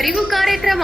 ಅರಿವು ಕಾರ್ಯಕ್ರಮ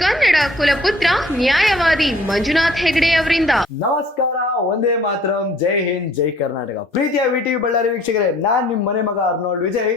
ಕನ್ನಡ ಕುಲಪುತ್ರ ನ್ಯಾಯವಾದಿ ಮಂಜುನಾಥ್ ಹೆಗಡೆ ಅವರಿಂದ. ನಮಸ್ಕಾರ, ಒಂದೇ ಮಾತರಂ, ಜೈ ಹಿಂದ್, ಜೈ ಕರ್ನಾಟಕ. ಪ್ರೀತಿಯ ವಿಟಿವಿ ಬಳ್ಳಾರಿ ವೀಕ್ಷಕರೇ, ನಾನ್ ನಿಮ್ ಮನೆ ಮಗ ಅರ್ನಾಲ್ಡ್ ವಿಜಯ್.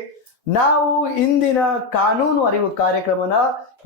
ನಾವು ಇಂದಿನ ಕಾನೂನು ಅರಿವು ಕಾರ್ಯಕ್ರಮನ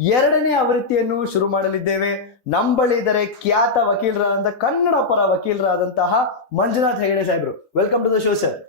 2ನೇ ಆವೃತ್ತಿಯನ್ನು ಶುರು ಮಾಡಲಿದ್ದೇವೆ. ನಮ್ಮ ಬಳಿ ಇದ್ದಾರೆ ಖ್ಯಾತ ವಕೀಲರಾದಂತ ಕನ್ನಡ ಪರ ವಕೀಲರಾದಂತಹ ಮಂಜುನಾಥ್ ಹೆಗಡೆ ಸಾಹೇಬ್ರು. Welcome to the show sir.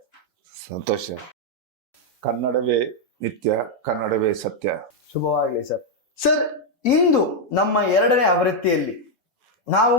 ಸಂತೋಷ. ಕನ್ನಡವೇ ನಿತ್ಯ, ಕನ್ನಡವೇ ಸತ್ಯ. ಶುಭವಾಗಲಿ ಸರ್. ಸರ್, ಇಂದು ನಮ್ಮ 2ನೇ ಆವೃತ್ತಿಯಲ್ಲಿ ನಾವು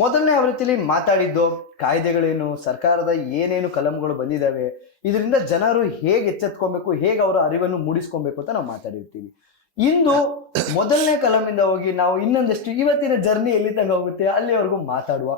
ಮೊದಲನೇ ಆವೃತ್ತಿಯಲ್ಲಿ ಮಾತಾಡಿದ್ದು ಕಾಯ್ದೆಗಳೇನು, ಸರ್ಕಾರದ ಏನೇನು ಕಲಂಗಳು ಬಂದಿದ್ದಾವೆ, ಇದರಿಂದ ಜನರು ಹೇಗೆ ಎಚ್ಚೆತ್ಕೊಬೇಕು, ಹೇಗೆ ಅವರ ಅರಿವನ್ನು ಮೂಡಿಸ್ಕೊಬೇಕು ಅಂತ ನಾವು ಮಾತಾಡಿರ್ತೀವಿ. ಇಂದು ಮೊದಲನೇ ಕಲಮಿಂದ ಹೋಗಿ ನಾವು ಇನ್ನೊಂದಷ್ಟು ಇವತ್ತಿನ ಜರ್ನಿ ಎಲ್ಲಿ ತನಕ ಹೋಗುತ್ತೆ ಅಲ್ಲಿವರೆಗೂ ಮಾತಾಡುವ.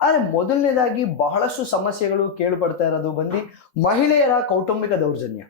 ಆದರೆ ಮೊದಲನೇದಾಗಿ ಬಹಳಷ್ಟು ಸಮಸ್ಯೆಗಳು ಕೇಳಿಪಡ್ತಾ ಇರೋದು ಬಂದು ಮಹಿಳೆಯರ ಕೌಟುಂಬಿಕ ದೌರ್ಜನ್ಯ.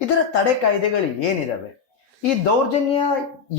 ಇದರ ತಡೆ ಕಾಯ್ದೆಗಳು ಏನಿದಾವೆ, ಈ ದೌರ್ಜನ್ಯ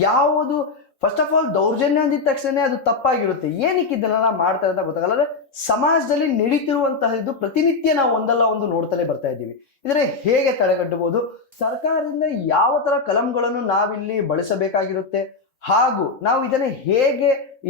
ಯಾವುದು, ಫಸ್ಟ್ ಆಫ್ ಆಲ್ ದೌರ್ಜನ್ಯ ಅಂದಿದ ತಕ್ಷಣ ಅದು ತಪ್ಪಾಗಿರುತ್ತೆ, ಏನಕ್ಕೆ ಇದನ್ನೆಲ್ಲ ಮಾಡ್ತಾರೆ ಅಂತ ಗೊತ್ತಾಗಲ್ಲ. ಅಂದ್ರೆ ಸಮಾಜದಲ್ಲಿ ನಡೀತಿರುವಂತಹದ್ದು ಪ್ರತಿನಿತ್ಯ ನಾವು ಒಂದಲ್ಲ ಒಂದು ನೋಡ್ತಾನೆ ಬರ್ತಾ ಇದ್ದೀವಿ. ಇದರ ಹೇಗೆ ತಡೆಗಟ್ಟಬಹುದು, ಸರ್ಕಾರದಿಂದ ಯಾವ ತರ ಕಲಂಗಳನ್ನು ನಾವಿಲ್ಲಿ ಬಳಸಬೇಕಾಗಿರುತ್ತೆ, ಹಾಗೂ ನಾವು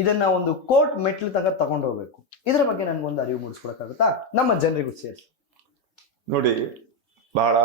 ಇದನ್ನ ಒಂದು ಕೋರ್ಟ್ ಮೆಟ್ಲು ತಗೊಂಡು ಹೋಗ್ಬೇಕು, ಇದರ ಬಗ್ಗೆ ನನ್ಗೊಂದು ಅರಿವು ಮೂಡಿಸ್ಕೊಳಕ್ಕಾಗುತ್ತಾ ನಮ್ಮ ಜನರಿಗೂ ಸೇರಿಸಿ? ನೋಡಿ, ಬಹಳ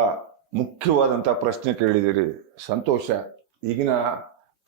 ಮುಖ್ಯವಾದಂಥ ಪ್ರಶ್ನೆ ಕೇಳಿದಿರಿ. ಸಂತೋಷ. ಈಗಿನ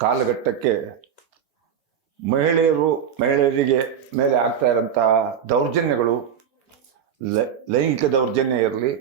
ಕಾಲಘಟ್ಟಕ್ಕೆ ಮಹಿಳೆಯರಿಗೆ ಮೇಲೆ ಆಗ್ತಾ ಇರೋಂಥ ದೌರ್ಜನ್ಯಗಳು, ಲೈಂಗಿಕ ದೌರ್ಜನ್ಯ ಇರಲಿ,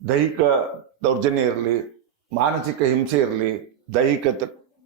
ದೈಹಿಕ ದೌರ್ಜನ್ಯ ಇರಲಿ, ಮಾನಸಿಕ ಹಿಂಸೆ ಇರಲಿ, ದೈಹಿಕ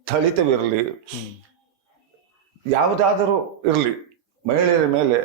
ಥಳಿತವಿರಲಿ, ಯಾವುದಾದರೂ ಇರಲಿ, ಮಹಿಳೆಯರ ಮೇಲೆ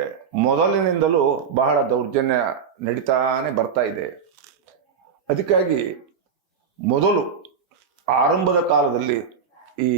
ಮೊದಲಿನಿಂದಲೂ ಬಹಳ ದೌರ್ಜನ್ಯ ನಡೀತಾನೆ ಬರ್ತಾ ಇದೆ. ಅದಕ್ಕಾಗಿ ಮೊದಲು ಆರಂಭದ ಕಾಲದಲ್ಲಿ ಈ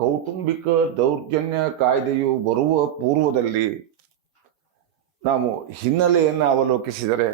ಕೌಟುಂಬಿಕ ದೌರ್ಜನ್ಯ ಕಾಯ್ದೆಯು ಬರುವ ಪೂರ್ವದಲ್ಲಿ ನಾವು ಹಿನ್ನೆಲೆಯನ್ನು ಅವಲೋಕಿಸಿದರೆ,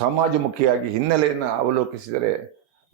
ಸಮಾಜಮುಖಿಯಾಗಿ ಹಿನ್ನೆಲೆಯನ್ನು ಅವಲೋಕಿಸಿದರೆ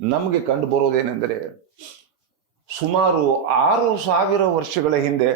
ನಮಗೆ ಕಂಡು ಬರೋದೇನೆಂದರೆ, ಸುಮಾರು 6,000 ವರ್ಷಗಳ ಹಿಂದೆ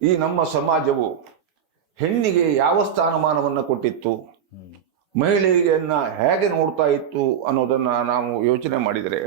ಈ ನಮ್ಮ ಸಮಾಜವು ಹೆಣ್ಣಿಗೆ ಯಾವ ಸ್ಥಾನಮಾನವನ್ನು ಕೊಟ್ಟಿತ್ತು, ಮಹಿಳೆಯನ್ನ ಹೇಗೆ ನೋಡ್ತಾ ಇತ್ತು ಅನ್ನೋದನ್ನ ನಾವು ಯೋಚನೆ ಮಾಡಿದರೆ,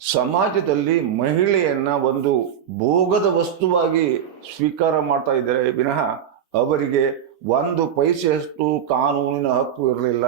ಸಮಾಜದಲ್ಲಿ ಮಹಿಳೆಯನ್ನ ಒಂದು ಭೋಗದ ವಸ್ತುವಾಗಿ ಸ್ವೀಕಾರ ಮಾಡ್ತಾ ಇದ್ದಾರೆ ವಿನಃ ಅವರಿಗೆ 1 ಪೈಸೆಯಷ್ಟು ಕಾನೂನಿನ ಹಕ್ಕು ಇರಲಿಲ್ಲ.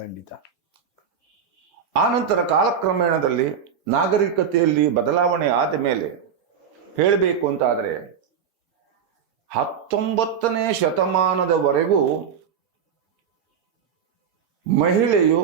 ಖಂಡಿತ. ಆನಂತರ ಕಾಲಕ್ರಮೇಣದಲ್ಲಿ ನಾಗರಿಕತೆಯಲ್ಲಿ ಬದಲಾವಣೆ ಆದ ಮೇಲೆ ಹೇಳಬೇಕು ಅಂತಾದರೆ 19ನೇ ಶತಮಾನದವರೆಗೂ ಮಹಿಳೆಯು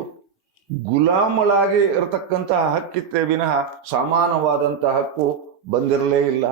ಗುಲಾಮಳಾಗಿ ಇರತಕ್ಕಂತಹ ಹಕ್ಕಿತ್ತೆ ವಿನಃ ಸಮಾನವಾದಂತಹ ಹಕ್ಕು ಬಂದಿರಲೇ ಇಲ್ಲ.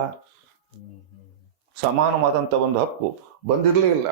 ಸಮಾನವಾದಂಥ ಒಂದು ಹಕ್ಕು ಬಂದಿರಲೇ ಇಲ್ಲ.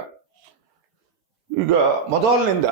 ಈಗ ಮೊದಲಿನಿಂದ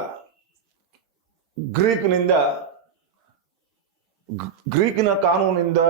ಗ್ರೀಕಿನ ಕಾನೂನಿನಿಂದ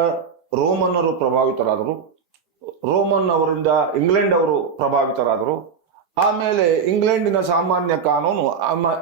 ರೋಮನ್ನರು ಪ್ರಭಾವಿತರಾದರು, ರೋಮನ್ ಅವರಿಂದ ಇಂಗ್ಲೆಂಡ್ ಅವರು ಪ್ರಭಾವಿತರಾದರು, ಆಮೇಲೆ ಇಂಗ್ಲೆಂಡಿನ ಸಾಮಾನ್ಯ ಕಾನೂನು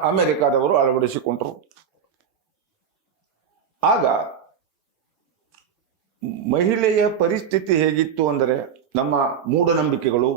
ಅಮೆರಿಕಾದವರು ಅಳವಡಿಸಿಕೊಂಡರು. ಆಗ ಮಹಿಳೆಯ ಪರಿಸ್ಥಿತಿ ಹೇಗಿತ್ತು ಅಂದರೆ, ನಮ್ಮ ಮೂಢನಂಬಿಕೆಗಳು,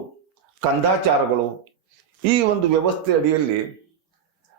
ಕಂದಾಚಾರಗಳು, ಈ ಒಂದು ವ್ಯವಸ್ಥೆ ಅಡಿಯಲ್ಲಿ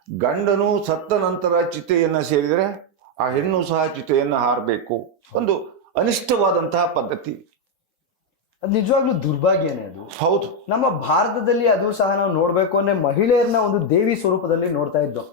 ಗಂಡನು ಸತ್ತ ನಂತರ ಚಿತೆಯನ್ನು ಸೇರಿದರೆ ಆ ಹೆಣ್ಣು ಸಹ ಚಿತೆಯನ್ನು ಹಾರಬೇಕು, ಒಂದು ಅನಿಷ್ಟವಾದಂತಹ ಪದ್ಧತಿ. ಅದು ನಿಜವಾಗ್ಲೂ ದುರ್ಭಾಗ್ಯನೇ. ಅದು ಹೌದು. ನಮ್ಮ ಭಾರತದಲ್ಲಿ ಅದು ಸಹ ನಾವು ನೋಡ್ಬೇಕು ಅಂದ್ರೆ ಮಹಿಳೆಯರನ್ನ ಒಂದು ದೇವಿ ಸ್ವರೂಪದಲ್ಲಿ ನೋಡ್ತಾ ಇದ್ದೋ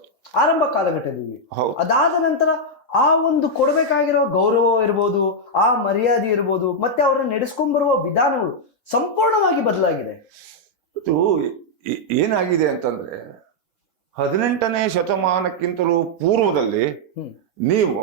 ಆರಂಭ ಕಾಲಘಟ್ಟದಲ್ಲಿ. ಅದಾದ ನಂತರ ಆ ಒಂದು ಕೊಡಬೇಕಾಗಿರೋ ಗೌರವ ಇರ್ಬೋದು, ಆ ಮರ್ಯಾದೆ ಇರ್ಬೋದು, ಮತ್ತೆ ಅವ್ರನ್ನ ನಡೆಸ್ಕೊಂಡ್ ಬರುವ ವಿಧಾನಗಳು ಸಂಪೂರ್ಣವಾಗಿ ಬದಲಾಗಿದೆ. ಇದು ಏನಾಗಿದೆ ಅಂತಂದ್ರೆ, 18ನೇ ಶತಮಾನಕ್ಕಿಂತಲೂ ಪೂರ್ವದಲ್ಲಿ ನೀವು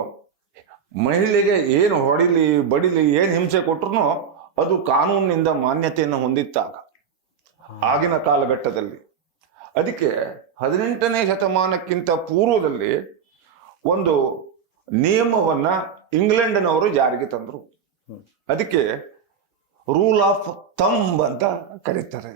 ಮಹಿಳೆಗೆ ಏನು ಹೊಡಿಲಿ ಬಡಿಲಿ ಏನು ಹಿಂಸೆ ಕೊಟ್ರು ಅದು ಕಾನೂನಿನಿಂದ ಮಾನ್ಯತೆಯನ್ನು ಹೊಂದಿತ್ತಾಗ ಆಗಿನ ಕಾಲಘಟ್ಟದಲ್ಲಿ. ಅದಕ್ಕೆ 18ನೇ ಶತಮಾನಕ್ಕಿಂತ ಪೂರ್ವದಲ್ಲಿ ಒಂದು ನಿಯಮವನ್ನ ಇಂಗ್ಲೆಂಡ್ನವರು ಜಾರಿಗೆ ತಂದರು. ಅದಕ್ಕೆ ರೂಲ್ ಆಫ್ ಥಂಬ್ ಅಂತ ಕರೀತಾರೆ,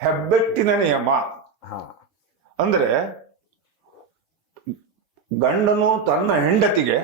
ಹೆಬ್ಬೆಟ್ಟಿನ ನಿಯಮ. ಅಂದ್ರೆ ಗಂಡನು ತನ್ನ ಹೆಂಡತಿಗೆ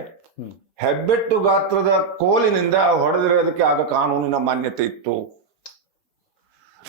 ಹೆಬ್ಬೆಟ್ಟು ಗಾತ್ರದ ಕೋಲಿನಿಂದ ಹೊಡೆದಿರೋದಕ್ಕೆ ಆಗ ಕಾನೂನಿನ ಮಾನ್ಯತೆ ಇತ್ತು.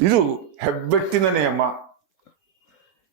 ಇದು ಹೆಬ್ಬೆಟ್ಟಿನ ನಿಯಮ.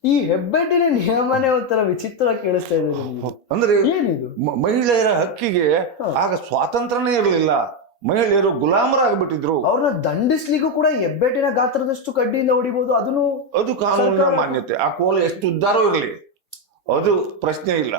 ಈ ಹೆಬ್ಬೆಟ್ಟಿನ ನಿಯಮನೇ ಒಂಥರ ವಿಚಿತ್ರ ಕೇಳಿಸ್ತಾ ಇದೆ. ಅಂದ್ರೆ ಏನಿದು? ಮಹಿಳೆಯರ ಹಕ್ಕಿಗೆ ಆಗ ಸ್ವಾತಂತ್ರ್ಯನೇ ಇರಲಿಲ್ಲ. ಮಹಿಳೆಯರು ಗುಲಾಮರಾಗ್ಬಿಟ್ಟಿದ್ರು. ಅವ್ರನ್ನ ದಂಡಿಸ್ಲಿಕ್ಕೂ ಕೂಡ ಹೆಬ್ಬೆಟ್ಟಿನ ಗಾತ್ರದಷ್ಟು ಕಡ್ಡಿಯಿಂದ ಹೊಡಿಬಹುದು. ಅದನ್ನು ಅದು ಕಾನೂನಿನ ಮಾನ್ಯತೆ. ಆ ಕೋಲು ಎಷ್ಟು ಉದ್ದಾರೋ ಇರಲಿ, ಅದು ಪ್ರಶ್ನೆ ಇಲ್ಲ.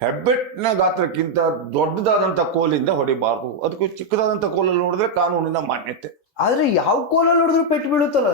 ಹೆಬ್ಬೆಟ್ಟಿನ ಗಾತ್ರಕ್ಕಿಂತ ದೊಡ್ಡದಾದಂತ ಕೋಲಿಂದ ಹೊಡಿಬಾರ್ದು. ಅದಕ್ಕೂ ಚಿಕ್ಕದಾದಂತ ಕೋಲಲ್ಲಿ ನೋಡಿದ್ರೆ ಕಾನೂನಿನ ಮಾನ್ಯತೆ. ಆದ್ರೆ ಯಾವ ಕೋಲಲ್ಲಿ ನೋಡಿದ್ರು ಪೆಟ್ಟು ಬೀಳುತ್ತಲ್ಲ.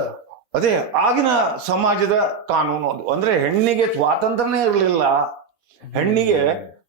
ಅದೇ ಆಗಿನ ಸಮಾಜದ ಕಾನೂನು. ಅದು ಅಂದ್ರೆ ಹೆಣ್ಣಿಗೆ ಸ್ವಾತಂತ್ರ್ಯನೇ ಇರಲಿಲ್ಲ. ಹೆಣ್ಣಿಗೆ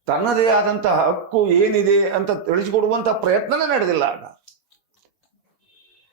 ತನ್ನದೇ ಆದಂತ ಹಕ್ಕು ಏನಿದೆ ಅಂತ ತಿಳಿಸಿಕೊಡುವಂತ ಪ್ರಯತ್ನನೇ ನಡೆದಿಲ್ಲ ಆಗ.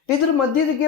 ಇದ್ರ ಮಧ್ಯದಕ್ಕೆ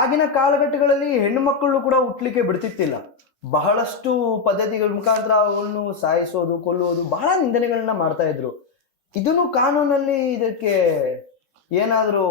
ಆಗಿನ ಕಾಲಘಟ್ಟಗಳಲ್ಲಿ ಹೆಣ್ಣು ಮಕ್ಕಳು ಕೂಡ ಹುಟ್ಲಿಕ್ಕೆ ಬಿಡ್ತಿತ್ತಿಲ್ಲ. ಬಹಳಷ್ಟು ಪದ್ಧತಿಗಳ ಮುಖಾಂತರ ಅವಳನ್ನು ಸಾಯಿಸೋದು, ಕೊಲ್ಲುವುದು, ಬಹಳ ನಿಂದನೆಗಳನ್ನ ಮಾಡ್ತಾ ಇದ್ರು. ಇದನ್ನು ಕಾನೂನಲ್ಲಿ ಇದಕ್ಕೆ ಏನಾದ್ರೂ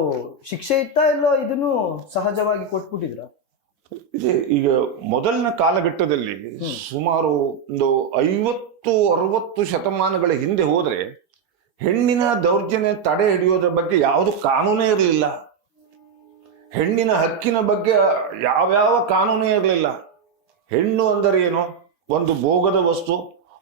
ಶಿಕ್ಷೆ ಇತ್ತಾ ಇಲ್ಲೋ, ಇದನ್ನು ಸಹಜವಾಗಿ ಕೊಟ್ಬಿಟ್ಟಿದ್ರ? ಈಗ ಮೊದಲಿನ ಕಾಲಘಟ್ಟದಲ್ಲಿ ಸುಮಾರು ಒಂದು 50-60 ಶತಮಾನಗಳ ಹಿಂದೆ ಹೋದ್ರೆ ಹೆಣ್ಣಿನ ದೌರ್ಜನ್ಯ ತಡೆ ಹಿಡಿಯೋದ್ರ ಬಗ್ಗೆ ಯಾವುದು ಕಾನೂನೇ ಇರಲಿಲ್ಲ. ಹೆಣ್ಣಿನ ಹಕ್ಕಿನ ಬಗ್ಗೆ ಯಾವ್ಯಾವ ಕಾನೂನೇ ಇರಲಿಲ್ಲ. ಹೆಣ್ಣು ಅಂದರೆ ಏನು? ಒಂದು ಭೋಗದ ವಸ್ತು,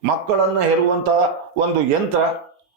ಮಕ್ಕಳನ್ನ ಹೆರುವಂತಹ ಒಂದು ಯಂತ್ರ,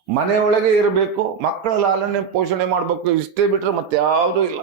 ಮನೆಯೊಳಗೆ ಇರಬೇಕು, ಮಕ್ಕಳ ಲಾಲನೆ ಪೋಷಣೆ ಮಾಡಬೇಕು, ಇಷ್ಟೇ ಬಿಟ್ರೆ ಮತ್ತೆ ಯಾವುದೂ ಇಲ್ಲ.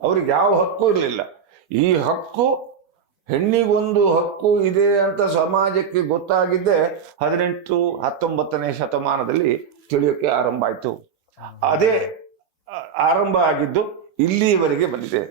ಅವ್ರಿಗೆ ಯಾವ ಹಕ್ಕು ಇರಲಿಲ್ಲ. ಈ ಹಕ್ಕು, ಹೆಣ್ಣಿಗೊಂದು ಹಕ್ಕು ಇದೆ ಅಂತ ಸಮಾಜಕ್ಕೆ ಗೊತ್ತಾಗಿದ್ದೆ 18-19ನೇ ಶತಮಾನದಲ್ಲಿ ತಿಳಿಯೋಕೆ ಆರಂಭ ಆಯ್ತು. ಅದೇ ಆರಂಭ ಆಗಿದ್ದು ಇಲ್ಲಿಯವರೆಗೆ ಬಂದಿದೆ.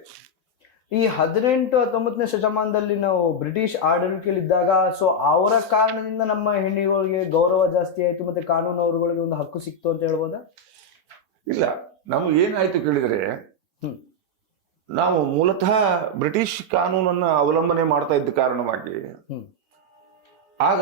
ಈ 18-19ನೇ ಶತಮಾನದಲ್ಲಿ ನಾವು ಬ್ರಿಟಿಷ್ ಆಡಳಿತದಲ್ಲಿದ್ದಾಗ, ಸೊ ಅವರ ಕಾರಣದಿಂದ ನಮ್ಮ ಹೆಣ್ಣಿಗಳಿಗೆ ಗೌರವ ಜಾಸ್ತಿ ಆಯ್ತು, ಮತ್ತೆ ಕಾನೂನು ಅವರುಗಳಿಗೆ ಒಂದು ಹಕ್ಕು ಸಿಕ್ತು ಅಂತ ಹೇಳ್ಬೋದಾ? ಇಲ್ಲ, ನಮ್ಗೆ ಏನಾಯ್ತು ಕೇಳಿದ್ರೆ, ನಾವು ಮೂಲತಃ ಬ್ರಿಟಿಷ್ ಕಾನೂನನ್ನ ಅವಲಂಬನೆ ಮಾಡ್ತಾ ಇದ್ದ ಕಾರಣವಾಗಿ ಆಗ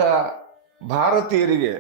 ಭಾರತೀಯರಿಗೆ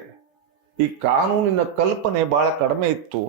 ಈ ಕಾನೂನಿನ ಕಲ್ಪನೆ ಬಹಳ ಕಡಿಮೆ ಇತ್ತು.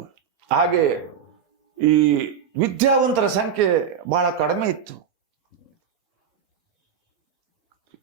ಹಾಗೆ ಈ ವಿದ್ಯಾವಂತರ ಸಂಖ್ಯೆ ಬಹಳ ಕಡಿಮೆ ಇತ್ತು.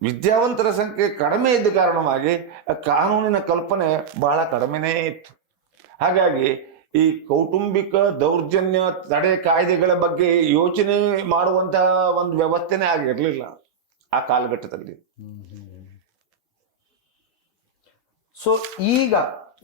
ವಿದ್ಯಾವಂತರ ಸಂಖ್ಯೆ ಕಡಿಮೆ ಇದ್ದ ಕಾರಣವಾಗಿ ಕಾನೂನಿನ ಕಲ್ಪನೆ ಬಹಳ ಕಡಿಮೆನೇ ಇತ್ತು. ಹಾಗಾಗಿ ಈ ಕೌಟುಂಬಿಕ ದೌರ್ಜನ್ಯ ತಡೆ ಕಾಯ್ದೆಗಳ ಬಗ್ಗೆ ಯೋಚನೆ ಮಾಡುವಂತಹ ಒಂದು ವ್ಯವಸ್ಥೆನೇ ಆಗಿರ್ಲಿಲ್ಲ ಆ ಕಾಲಘಟ್ಟದಲ್ಲಿ. ಸೊ ಈಗ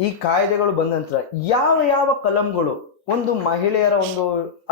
ಈ ಕಾಯ್ದೆಗಳು ಬಂದ ನಂತರ ಯಾವ ಯಾವ ಕಲಂಗಳು ಒಂದು ಮಹಿಳೆಯರ ಒಂದು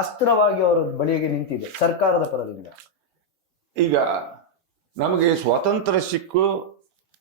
ಅಸ್ತ್ರವಾಗಿ ಅವರ ಬಳಿಗೆ ನಿಂತಿದೆ ಸರ್ಕಾರದ ಪರದಿಂದ? ಈಗ ನಮಗೆ ಸ್ವಾತಂತ್ರ್ಯ ಸಿಕ್ಕು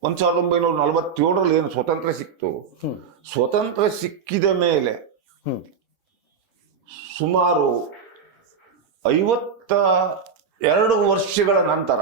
1947ರಲ್ಲಿ ಏನು ಸ್ವತಂತ್ರ ಸಿಕ್ತು, ಸ್ವತಂತ್ರ ಸಿಕ್ಕಿದ ಮೇಲೆ ಸುಮಾರು 52 ವರ್ಷಗಳ ನಂತರ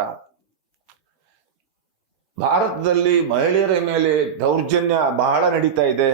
ಭಾರತದಲ್ಲಿ ಮಹಿಳೆಯರ ಮೇಲೆ ದೌರ್ಜನ್ಯ ಬಹಳ ನಡೀತಾ ಇದೆ.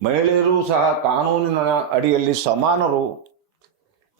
ಮಹಿಳೆಯರು ಸಹ ಕಾನೂನಿನ ಅಡಿಯಲ್ಲಿ ಸಮಾನರು.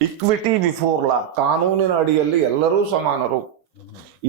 ಇಕ್ವಿಟಿ ಬಿಫೋರ್ ಲಾ, ಕಾನೂನಿನ ಅಡಿಯಲ್ಲಿ ಎಲ್ಲರೂ ಸಮಾನರು.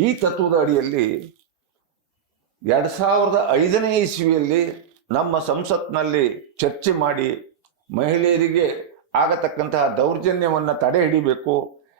ಈ ತತ್ವದ ಅಡಿಯಲ್ಲಿ 2005ನೇ ಇಸ್ವಿಯಲ್ಲಿ ನಮ್ಮ ಸಂಸತ್ನಲ್ಲಿ ಚರ್ಚೆ ಮಾಡಿ ಮಹಿಳೆಯರಿಗೆ ಆಗತಕ್ಕಂತಹ ದೌರ್ಜನ್ಯವನ್ನು ತಡೆ ಹಿಡಿಬೇಕು,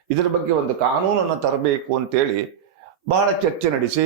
ಇದರ ಬಗ್ಗೆ ಒಂದು ಕಾನೂನನ್ನು ತರಬೇಕು ಅಂತೇಳಿ ಬಹಳ ಚರ್ಚೆ ನಡೆಸಿ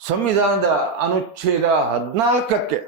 ಸಂವಿಧಾನದ ಅನುಚ್ಛೇದ 14ಕ್ಕೆ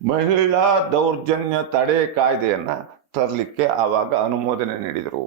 ಮಹಿಳಾ ದೌರ್ಜನ್ಯ ತಡೆ ಕಾಯ್ದೆಯನ್ನ ತರಲಿಕ್ಕೆ ಆವಾಗ ಅನುಮೋದನೆ ನೀಡಿದರು.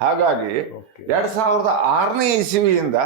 ಹಾಗಾಗಿ 2006ನೇ ಇಸವಿಯಿಂದ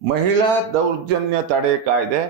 ಮಹಿಳಾ ದೌರ್ಜನ್ಯ ತಡೆ ಕಾಯ್ದೆ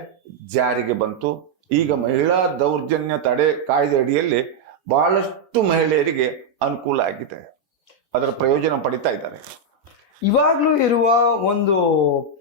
ಜಾರಿಗೆ ಬಂತು. ಈಗ ಮಹಿಳಾ ದೌರ್ಜನ್ಯ ತಡೆ ಕಾಯ್ದೆ ಅಡಿಯಲ್ಲಿ ಬಹಳಷ್ಟು ಮಹಿಳೆಯರಿಗೆ ಅನುಕೂಲ ಆಗಿದೆ, ಅದರ ಪ್ರಯೋಜನ ಪಡಿತಾ ಇದ್ದಾರೆ. ಇವಾಗ್ಲೂ ಇರುವ ಒಂದು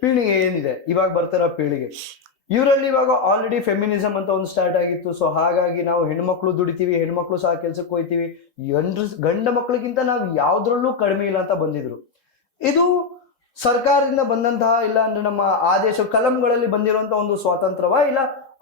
ಪೀಳಿಗೆ ಏನಿದೆ, ಇವಾಗ ಬರ್ತಿರೋ ಪೀಳಿಗೆ, ಇವರಲ್ಲಿ ಇವಾಗ ಆಲ್ರೆಡಿ ಫೆಮಿನಿಸಮ್ ಅಂತ ಒಂದು ಸ್ಟಾರ್ಟ್ ಆಗಿತ್ತು. ಸೊ ಹಾಗಾಗಿ ನಾವು ಹೆಣ್ಮಕ್ಳು ದುಡಿತೀವಿ, ಹೆಣ್ಮಕ್ಳು ಸಹ ಕೆಲ್ಸಕ್ಕೆ ಹೋಗ್ತೀವಿ, ಗಂಡ ಮಕ್ಳಿಗಿಂತ ನಾವು ಯಾವ್ದ್ರಲ್ಲೂ ಕಡಿಮೆ ಇಲ್ಲ ಅಂತ ಬಂದಿದ್ರು. ಇದು ಸರ್ಕಾರದಿಂದ ಬಂದಂತಹ, ಇಲ್ಲ ಅಂದ್ರೆ ನಮ್ಮ ಆದೇಶ ಕಲಂಗಳಲ್ಲಿ ಬಂದಿರುವಂತ ಒಂದು ಸ್ವಾತಂತ್ರ್ಯವ, ಇಲ್ಲ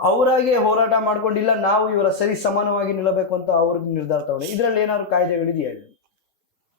ಅವರಾಗೆ ಹೋರಾಟ ಮಾಡ್ಕೊಂಡಿಲ್ಲ ನಾವು ಇವರ ಸರಿ ಸಮಾನವಾಗಿ ನಿಲ್ಲಬೇಕು ಅಂತ ಅವ್ರಿಗೆ ನಿರ್ಧಾರ ತಗೊಂಡು ಇದ್ರಲ್ಲಿ ಏನಾದ್ರು ಕಾಯ್ದೆಗಳಿದೆಯಾ?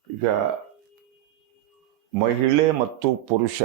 ಈಗ ಮಹಿಳೆ ಮತ್ತು ಪುರುಷ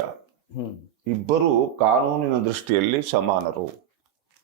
ಇಬ್ಬರು ಕಾನೂನಿನ ದೃಷ್ಟಿಯಲ್ಲಿ ಸಮಾನರು,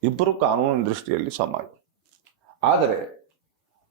ಇಬ್ಬರು ಕಾನೂನಿನ ದೃಷ್ಟಿಯಲ್ಲಿ ಸಮಾನ. ಆದರೆ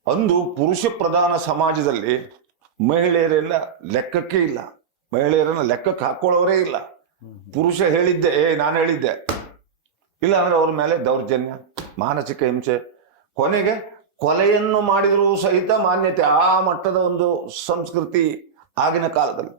ಅಂದು ಪುರುಷ ಪ್ರಧಾನ ಸಮಾಜದಲ್ಲಿ ಮಹಿಳೆಯರೆಲ್ಲ ಲೆಕ್ಕಕ್ಕೆ ಇಲ್ಲ, ಮಹಿಳೆಯರನ್ನ ಲೆಕ್ಕಕ್ಕೆ ಹಾಕೊಳ್ಳೋರೇ ಇಲ್ಲ. ಪುರುಷ ಹೇಳಿದ್ದೆ ನಾನು ಹೇಳಿದ್ದೆ, ಇಲ್ಲ ಅಂದ್ರೆ ಅವ್ರ ಮೇಲೆ ದೌರ್ಜನ್ಯ, ಮಾನಸಿಕ ಹಿಂಸೆ, ಕೊನೆಗೆ ಕೊಲೆಯನ್ನು ಮಾಡಿದರೂ ಸಹಿತ ಮಾನ್ಯತೆ. ಆ ಮಟ್ಟದ ಒಂದು ಸಂಸ್ಕೃತಿ ಆಗಿನ ಕಾಲದಲ್ಲಿ.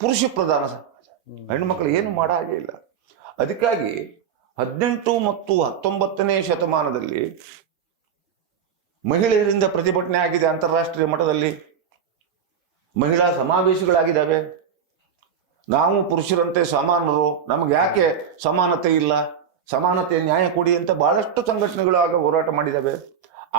ಪುರುಷ ಪ್ರಧಾನ ಸಮಾಜ, ಹೆಣ್ಣುಮಕ್ಕಳು ಏನು ಮಾಡೋ ಹಾಗೆ ಇಲ್ಲ. ಅದಕ್ಕಾಗಿ 18 ಮತ್ತು 19ನೇ ಶತಮಾನದಲ್ಲಿ ಮಹಿಳೆಯರಿಂದ ಪ್ರತಿಭಟನೆ ಆಗಿದೆ, ಅಂತಾರಾಷ್ಟ್ರೀಯ ಮಟ್ಟದಲ್ಲಿ ಮಹಿಳಾ ಸಮಾವೇಶಗಳಾಗಿದ್ದಾವೆ. ನಾವು ಪುರುಷರಂತೆ ಸಮಾನರು, ನಮ್ಗೆ ಯಾಕೆ ಸಮಾನತೆ ಇಲ್ಲ, ಸಮಾನತೆ ನ್ಯಾಯ ಕೊಡಿ ಅಂತ ಬಹಳಷ್ಟು ಸಂಘಟನೆಗಳು ಆಗ ಹೋರಾಟ ಮಾಡಿದ್ದಾವೆ.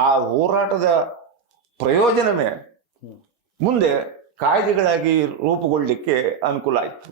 ಆ ಹೋರಾಟದ ಪ್ರಯೋಜನವೇ ಮುಂದೆ ಕಾಯ್ದೆಗಳಾಗಿ ರೂಪುಗೊಳ್ಳಲಿಕ್ಕೆ ಅನುಕೂಲ ಆಯಿತು.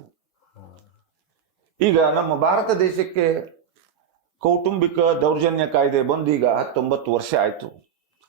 ಈಗ ನಮ್ಮ ಭಾರತ ದೇಶಕ್ಕೆ ಕೌಟುಂಬಿಕ ದೌರ್ಜನ್ಯ ಕಾಯ್ದೆ ಬಂದು ಈಗ 19 ವರ್ಷ ಆಯಿತು.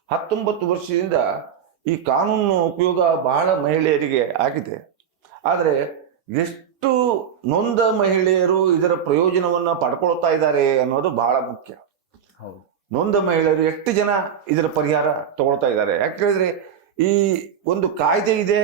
19 ವರ್ಷದಿಂದ ಈ ಕಾನೂನು ಉಪಯೋಗ ಬಹಳ ಮಹಿಳೆಯರಿಗೆ ಆಗಿದೆ. ಆದರೆ ಎಷ್ಟು ನೊಂದ ಮಹಿಳೆಯರು ಇದರ ಪ್ರಯೋಜನವನ್ನ ಪಡ್ಕೊಳ್ತಾ ಇದ್ದಾರೆ ಅನ್ನೋದು ಬಹಳ ಮುಖ್ಯ. ನೊಂದ ಮಹಿಳೆಯರು ಎಷ್ಟು ಜನ ಇದರ ಪರಿಹಾರ ತಗೊಳ್ತಾ ಇದ್ದಾರೆ? ಯಾಕಂದ್ರೆ ಈ ಒಂದು ಕಾಯ್ದೆ ಇದೆ,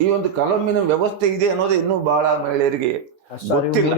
ಈ ಒಂದು ಕಲಮಿನ ವ್ಯವಸ್ಥೆ ಇದೆ ಅನ್ನೋದು ಇನ್ನೂ ಬಹಳ ಮಹಿಳೆಯರಿಗೆ ಗೊತ್ತಿಲ್ಲ.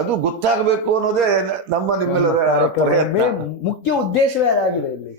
ಅದು ಗೊತ್ತಾಗಬೇಕು ಅನ್ನೋದೇ ನಿಮ್ಮೆಲ್ಲರ ಪ್ರಯತ್ನ. ಮುಖ್ಯ ಉದ್ದೇಶವೇ ಅದಾಗಿದೆ ಇಲ್ಲಿ.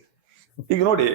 ಈಗ ನೋಡಿ,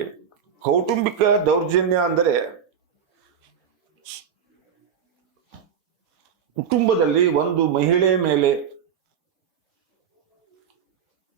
ಕೌಟುಂಬಿಕ ದೌರ್ಜನ್ಯ ಅಂದರೆ ಕುಟುಂಬದಲ್ಲಿ ಒಂದು ಮಹಿಳೆ ಮೇಲೆ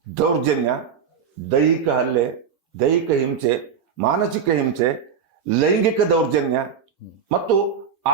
ದೌರ್ಜನ್ಯ, ದೈಹಿಕ ಹಲ್ಲೆ, ದೈಹಿಕ ಹಿಂಸೆ, ಮಾನಸಿಕ ಹಿಂಸೆ, ಲೈಂಗಿಕ ದೌರ್ಜನ್ಯ ಮತ್ತು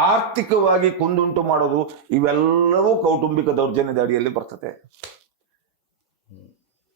ಆರ್ಥಿಕವಾಗಿ ಕುಂದುಂಟು ಮಾಡೋದು, ಇವೆಲ್ಲವೂ ಕೌಟುಂಬಿಕ ದೌರ್ಜನ್ಯದ ಅಡಿಯಲ್ಲಿ ಬರ್ತದೆ.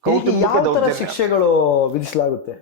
ಕೌಟುಂಬಿಕ ದೌರ್ಜನ್ಯ ಶಿಕ್ಷೆಗಳು ವಿಧಿಸಲಾಗುತ್ತೆ.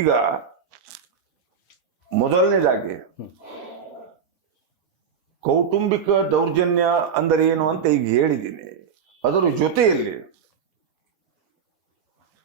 ಈಗ ಮೊದಲನೇದಾಗಿ ಕೌಟುಂಬಿಕ ದೌರ್ಜನ್ಯ ಅಂದರೆ ಏನು ಅಂತ ಈಗ ಹೇಳಿದ್ದೀನಿ. ಅದರ ಜೊತೆಯಲ್ಲಿ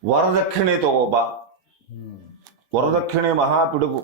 ವರದಕ್ಷಿಣೆ ತಗೋಬ, ವರದಕ್ಷಿಣೆ ಮಹಾಪಿಡುಗು.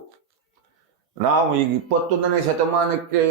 ನಾವು ಈಗ 21ನೇ ಶತಮಾನಕ್ಕೆ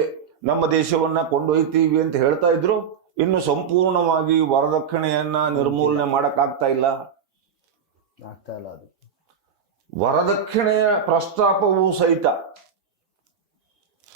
ನಮ್ಮ ದೇಶವನ್ನ ಕೊಂಡೊಯ್ತೀವಿ ಅಂತ ಹೇಳ್ತಾ ಇದ್ರು, ಇನ್ನು ಸಂಪೂರ್ಣವಾಗಿ ವರದಕ್ಷಿಣೆಯನ್ನ ನಿರ್ಮೂಲನೆ ಮಾಡಕ್ಕಾಗ್ತಾ ಇಲ್ಲ. ಅದು ವರದಕ್ಷಿಣೆಯ ಪ್ರಸ್ತಾಪವೂ ಸಹಿತ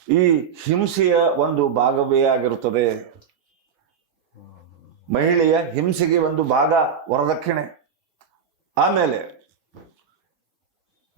ಈ ಹಿಂಸೆಯ ಒಂದು ಭಾಗವೇ ಆಗಿರುತ್ತದೆ. ಮಹಿಳೆಯ ಹಿಂಸೆಗೆ ಒಂದು ಭಾಗ ವರದಕ್ಷಿಣೆ. ಆಮೇಲೆ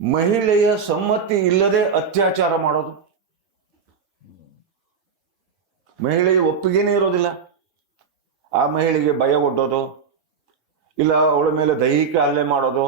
ಮಹಿಳೆಯ ಸಮ್ಮತಿ ಇಲ್ಲದೆ ಅತ್ಯಾಚಾರ ಮಾಡೋದು, ಮಹಿಳೆಯ ಒಪ್ಪಿಗೆನೇ ಇರೋದಿಲ್ಲ, ಆ ಮಹಿಳೆಗೆ ಭಯ ಒಡ್ಡೋದು, ಇಲ್ಲ ಅವಳ ಮೇಲೆ ದೈಹಿಕ ಹಲ್ಲೆ ಮಾಡೋದು,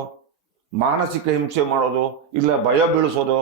ಮಾನಸಿಕ ಹಿಂಸೆ ಮಾಡೋದು, ಇಲ್ಲ ಭಯ ಬೀಳಿಸೋದು,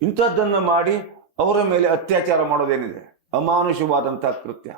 ಇಂಥದ್ದನ್ನು ಮಾಡಿ ಅವರ ಮೇಲೆ ಅತ್ಯಾಚಾರ ಮಾಡೋದೇನಿದೆ ಅಮಾನುಷವಾದಂತಹ ಕೃತ್ಯ,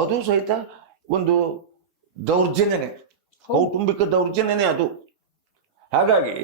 ಅದು ಸಹಿತ ಒಂದು ದೌರ್ಜನ್ಯನೇ, ಕೌಟುಂಬಿಕ ದೌರ್ಜನ್ಯನೇ ಅದು. ಹಾಗಾಗಿ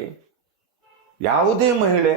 ಯಾವುದೇ ಮಹಿಳೆ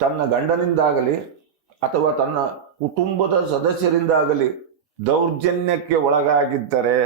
ತನ್ನ ಗಂಡನಿಂದಾಗಲಿ ಅಥವಾ ತನ್ನ ಕುಟುಂಬದ ಸದಸ್ಯರಿಂದಾಗಲಿ ದೌರ್ಜನ್ಯಕ್ಕೆ ಒಳಗಾಗಿದ್ದರೆ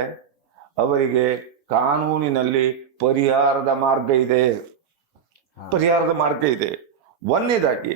ಅವರಿಗೆ ಕಾನೂನಿನಲ್ಲಿ ಪರಿಹಾರದ ಮಾರ್ಗ ಇದೆ. ಪರಿಹಾರದ ಮಾರ್ಗ ಇದೆ. ಒಂದನೇದಾಗಿ,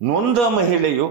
ನೊಂದ ಮಹಿಳೆಯು,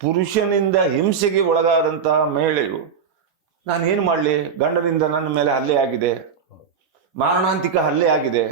ಪುರುಷನಿಂದ ಹಿಂಸೆಗೆ ಒಳಗಾದಂತಹ ಮಹಿಳೆಯು, ನಾನೇನು ಮಾಡಲಿ, ಗಂಡನಿಂದ ನನ್ನ ಮೇಲೆ ಹಲ್ಲೆ ಆಗಿದೆ, ಮಾರಣಾಂತಿಕ ಹಲ್ಲೆ ಆಗಿದೆ,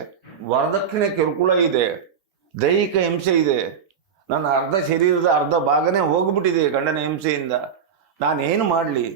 ವರದಕ್ಷಿಣೆ ಕಿರುಕುಳ ಇದೆ, ದೈಹಿಕ ಹಿಂಸೆ ಇದೆ, ನನ್ನ ಅರ್ಧ ಶರೀರದ ಅರ್ಧ ಭಾಗನೇ ಹೋಗ್ಬಿಟ್ಟಿದೆ ಗಂಡನ ಹಿಂಸೆಯಿಂದ, ನಾನೇನು ಮಾಡಲಿ,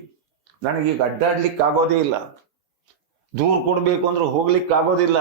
ನನಗೀಗ ಅಡ್ಡಾಡ್ಲಿಕ್ಕೆ ಆಗೋದೇ ಇಲ್ಲ, ದೂರು ಕೊಡಬೇಕು ಅಂದ್ರೆ ಹೋಗ್ಲಿಕ್ಕೆ ಆಗೋದಿಲ್ಲ,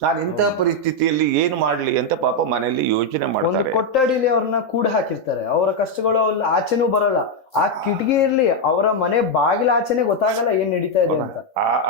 ನಾನು ಇಂತಹ ಪರಿಸ್ಥಿತಿಯಲ್ಲಿ ಏನು ಮಾಡಲಿ ಅಂತ ಪಾಪ ಮನೆಯಲ್ಲಿ ಯೋಚನೆ ಮಾಡ್ತಾರೆ. ಕೊಠಡಿಲಿ ಅವ್ರನ್ನ ಕೂಡ ಹಾಕಿರ್ತಾರೆ, ಅವರ ಕಷ್ಟಗಳು ಅಲ್ಲಿ ಆಚೆನೂ ಬರಲ್ಲ, ಆ ಕಿಟಕಿ ಇರ್ಲಿ ಅವರ ಮನೆ ಬಾಗಿಲ ಆಚೆನೆ ಗೊತ್ತಾಗಲ್ಲ ಏನ್ ನಡೀತಾ ಇದೆ ಅಂತ.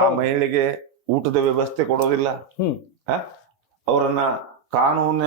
ಆ ಮಹಿಳೆಗೆ ಊಟದ ವ್ಯವಸ್ಥೆ ಕೊಡೋದಿಲ್ಲ, ಅವರನ್ನ ಕಾನೂನ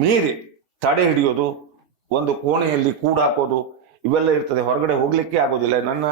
ಮೀರಿ ತಡೆ ಹಿಡಿಯೋದು, ಒಂದು ಕೋಣೆಯಲ್ಲಿ ಕೂಡಾಕೋದು, ಇವೆಲ್ಲ ಇರ್ತದೆ. ಹೊರಗಡೆ ಹೋಗ್ಲಿಕ್ಕೆ ಆಗೋದಿಲ್ಲ, ನನ್ನ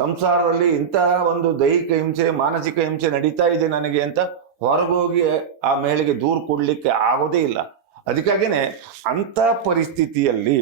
ಸಂಸಾರದಲ್ಲಿ ಇಂತಹ ಒಂದು ದೈಹಿಕ ಹಿಂಸೆ, ಮಾನಸಿಕ ಹಿಂಸೆ ನಡೀತಾ ಇದೆ ನನಗೆ ಅಂತ ಹೊರಗೋಗಿ ಆ ಮಹಿಳೆಗೆ ದೂರು ಕೊಡ್ಲಿಕ್ಕೆ ಆಗೋದೇ ಇಲ್ಲ. ಅದಕ್ಕಾಗಿನೇ ಅಂತ ಪರಿಸ್ಥಿತಿಯಲ್ಲಿ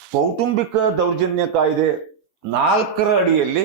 ಕೌಟುಂಬಿಕ ದೌರ್ಜನ್ಯ ಕಾಯ್ದೆ 4ರ ಅಡಿಯಲ್ಲಿ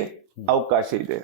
ಅವಕಾಶ ಇದೆ.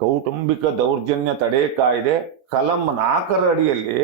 ಕೌಟುಂಬಿಕ ದೌರ್ಜನ್ಯ ತಡೆ ಕಾಯ್ದೆ ಕಲಂ 4ರ ಅಡಿಯಲ್ಲಿ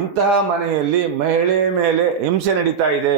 ಇಂತಹ ಮನೆಯಲ್ಲಿ ಮಹಿಳೆ ಮೇಲೆ ಹಿಂಸೆ ನಡೀತಾ ಇದೆ,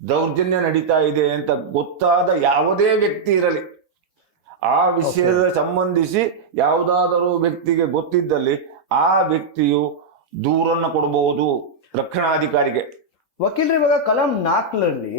ದೌರ್ಜನ್ಯ ನಡೀತಾ ಇದೆ ಅಂತ ಗೊತ್ತಾದ ಯಾವುದೇ ವ್ಯಕ್ತಿ ಇರಲಿ, ಆ ವಿಷಯದ ಸಂಬಂಧಿಸಿ ಯಾವುದಾದರೂ ವ್ಯಕ್ತಿಗೆ ಗೊತ್ತಿದ್ದಲ್ಲಿ ಆ ವ್ಯಕ್ತಿಯು ದೂರನ್ನು ಕೊಡಬಹುದು ರಕ್ಷಣಾಧಿಕಾರಿಗೆ. ವಕೀಲರು ಇವಾಗ ಕಲಂ 4ರಲ್ಲಿ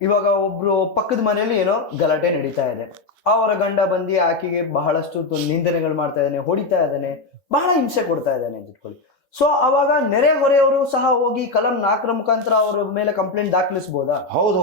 ಇವಾಗ ಒಬ್ರು ಪಕ್ಕದ ಮನೆಯಲ್ಲಿ ಏನೋ ಗಲಾಟೆ ನಡೀತಾ ಇದೆ, ಅವರ ಗಂಡ ಬಂದು ಆಕೆಗೆ ಬಹಳಷ್ಟು ನಿಂದನೆಗಳು ಮಾಡ್ತಾ ಇದ್ದಾನೆ, ಹೊಡಿತಾ ಇದ್ದಾನೆ, ಬಹಳ ಹಿಂಸೆ ಕೊಡ್ತಾ ಇದ್ದಾನೆ ಅಂತ ಇಟ್ಕೊಳ್ಳಿ. ಸೊ ಅವಾಗ ನೆರೆ ಹೊರೆಯವರು ಸಹ ಹೋಗಿ ಕಲಂ 4ರ ಮುಖಾಂತರ ಅವರ ಮೇಲೆ ಕಂಪ್ಲೇಂಟ್ ದಾಖಲಿಸಬಹುದಾ? ಹೌದು,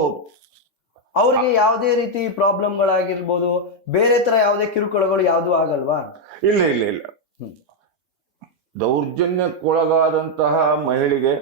ಅವ್ರಿಗೆ ಯಾವುದೇ ರೀತಿ ಪ್ರಾಬ್ಲಮ್ಗಳಾಗಿರ್ಬೋದು, ಬೇರೆ ತರ ಯಾವುದೇ ಕಿರುಕುಳಗಳು ಯಾವ್ದು ಆಗಲ್ವಾ? ಇಲ್ಲ ಇಲ್ಲ ಇಲ್ಲ. ದೌರ್ಜನ್ಯಕ್ಕೊಳಗಾದಂತಹ ಮಹಿಳೆಗೆ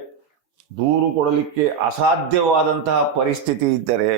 ದೂರು ಕೊಡಲಿಕ್ಕೆ ಅಸಾಧ್ಯವಾದಂತಹ ಪರಿಸ್ಥಿತಿ ಇದ್ದರೆ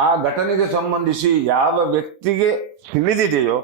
ಆ ಘಟನೆಗೆ ಸಂಬಂಧಿಸಿ ಯಾವ ವ್ಯಕ್ತಿಗೆ ತಿಳಿದಿದೆಯೋ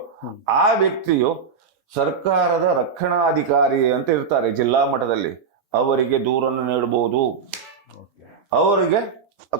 ಆ ವ್ಯಕ್ತಿಯು ಸರ್ಕಾರದ ರಕ್ಷಣಾಧಿಕಾರಿ ಅಂತ ಇರ್ತಾರೆ ಜಿಲ್ಲಾ ಮಟ್ಟದಲ್ಲಿ, ಅವರಿಗೆ ದೂರನ್ನು ನೀಡಬಹುದು. ಅವರಿಗೆ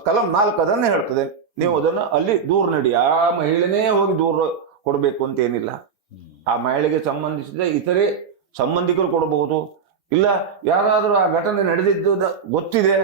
ಕಲಂ 4 ಅದನ್ನೇ ಹೇಳ್ತದೆ, ನೀವು ಅದನ್ನು ಅಲ್ಲಿ ದೂರು ನೀಡಿ. ಆ ಮಹಿಳೆನೇ ಹೋಗಿ ದೂರು ಕೊಡಬೇಕು ಅಂತ ಏನಿಲ್ಲ. ಆ ಮಹಿಳೆಗೆ ಸಂಬಂಧಿಸಿದ ಇತರೆ ಸಂಬಂಧಿಕರು ಕೊಡಬಹುದು. ಇಲ್ಲ ಯಾರಾದರೂ ಆ ಘಟನೆ ನಡೆದಿದ್ದು ಗೊತ್ತಿದೆ,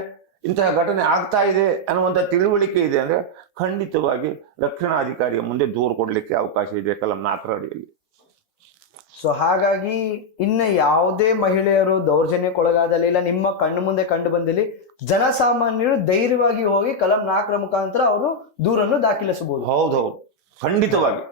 ಇಂತಹ ಘಟನೆ ಆಗ್ತಾ ಇದೆ ಅನ್ನುವಂಥ ತಿಳುವಳಿಕೆ ಇದೆ ಅಂದ್ರೆ ಖಂಡಿತವಾಗಿ ರಕ್ಷಣಾಧಿಕಾರಿಯ ಮುಂದೆ ದೂರು ಕೊಡಲಿಕ್ಕೆ ಅವಕಾಶ ಇದೆ ಕಲಂ 4 ಅಡಿಯಲ್ಲಿ. ಸೊ ಹಾಗಾಗಿ ಇನ್ನ ಯಾವುದೇ ಮಹಿಳೆಯರು ದೌರ್ಜನ್ಯಕ್ಕೊಳಗಾದಲ್ಲಿ ಇಲ್ಲ ನಿಮ್ಮ ಕಣ್ಣು ಮುಂದೆ ಕಂಡು ಬಂದಲ್ಲಿ ಜನಸಾಮಾನ್ಯರು ಧೈರ್ಯವಾಗಿ ಹೋಗಿ ಕಲಂ 4 ಮುಖಾಂತರ ಅವರು ದೂರನ್ನು ದಾಖಲಿಸಬಹುದು. ಹೌದೌದು, ಖಂಡಿತವಾಗಿ.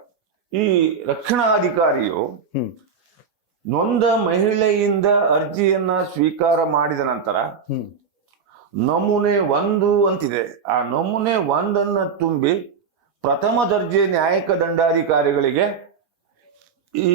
ಈ ರಕ್ಷಣಾಧಿಕಾರಿಯು ನೊಂದ ಮಹಿಳೆಯಿಂದ ಅರ್ಜಿಯನ್ನ ಸ್ವೀಕಾರ ಮಾಡಿದ ನಂತರ ನಮೂನೆ 1 ಅಂತಿದೆ. ಆ ನಮೂನೆ 1 ತುಂಬಿ ಪ್ರಥಮ ದರ್ಜೆ ನ್ಯಾಯಿಕ ದಂಡಾಧಿಕಾರಿಗಳಿಗೆ ಈ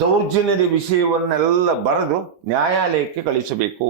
ದೌರ್ಜನ್ಯದ ವಿಷಯವನ್ನೆಲ್ಲ ಬರೆದು ನ್ಯಾಯಾಲಯಕ್ಕೆ ಕಳಿಸಬೇಕು.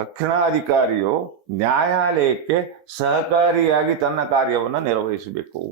ರಕ್ಷಣಾಧಿಕಾರಿಯು ನ್ಯಾಯಾಲಯಕ್ಕೆ ಸಹಕಾರಿಯಾಗಿ ತನ್ನ ಕಾರ್ಯವನ್ನು ನಿರ್ವಹಿಸಬೇಕು.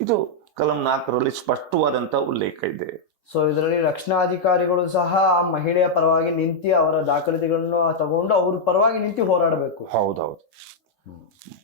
ಇದು ಕಲಂ 4ರಲ್ಲಿ ಸ್ಪಷ್ಟವಾದಂತ ಉಲ್ಲೇಖ ಇದೆ. ಸೊ ಇದರಲ್ಲಿ ರಕ್ಷಣಾಧಿಕಾರಿಗಳು ಸಹ ಆ ಮಹಿಳೆಯ ಪರವಾಗಿ ನಿಂತು ಅವರ ದಾಖಲಾತಿಗಳನ್ನು ತಗೊಂಡು ಅವ್ರ ಪರವಾಗಿ ನಿಂತು ಹೋರಾಡಬೇಕು. ಹೌದೌದು.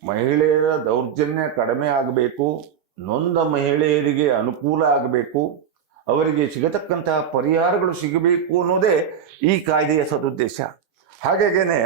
ಮಹಿಳೆಯರ ದೌರ್ಜನ್ಯ ಕಡಿಮೆ ಆಗಬೇಕು, ನೊಂದ ಮಹಿಳೆಯರಿಗೆ ಅನುಕೂಲ ಆಗಬೇಕು, ಅವರಿಗೆ ಸಿಗತಕ್ಕಂತಹ ಪರಿಹಾರಗಳು ಸಿಗಬೇಕು ಅನ್ನೋದೇ ಈ ಕಾಯ್ದೆಯ ಸದುದ್ದೇಶ. ಹಾಗೇನೆ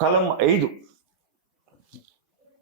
ಕಲಂ 5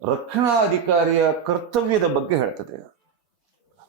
ರಕ್ಷಣಾಧಿಕಾರಿಯ ಕರ್ತವ್ಯದ ಬಗ್ಗೆ ಹೇಳ್ತದೆ.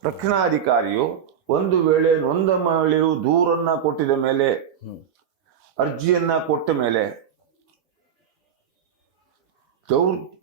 ರಕ್ಷಣಾಧಿಕಾರಿಯು ಒಂದು ವೇಳೆ ನೊಂದ ಮಹಿಳೆಯು ದೂರನ್ನ ಕೊಟ್ಟಿದ ಮೇಲೆ, ಅರ್ಜಿಯನ್ನ ಕೊಟ್ಟ ಮೇಲೆ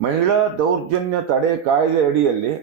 ಮಹಿಳಾ ದೌರ್ಜನ್ಯ ತಡೆ ಕಾಯ್ದೆ ಅಡಿಯಲ್ಲಿ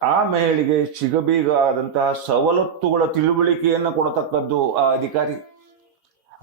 ಆ ಮಹಿಳೆಗೆ ಸಿಗಬೇಕಾದಂತಹ ಸವಲತ್ತುಗಳ ತಿಳುವಳಿಕೆಯನ್ನು ಕೊಡತಕ್ಕದ್ದು ಆ ಅಧಿಕಾರಿ.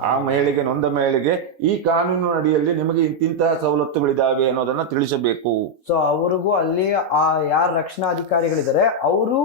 ಆ ಮಹಿಳೆಗೆ, ನೊಂದ ಮಹಿಳೆಗೆ ಈ ಕಾನೂನು ಅಡಿಯಲ್ಲಿ ನಿಮಗೆ ಇಂತಿಂತಹ ಸವಲತ್ತುಗಳಿದಾವೆ ಅನ್ನೋದನ್ನ ತಿಳಿಸಬೇಕು. ಸೊ ಅವ್ರಿಗೂ ಅಲ್ಲಿ ಆ ಯಾರ ರಕ್ಷಣಾಧಿಕಾರಿಗಳಿದ್ದಾರೆ ಅವರು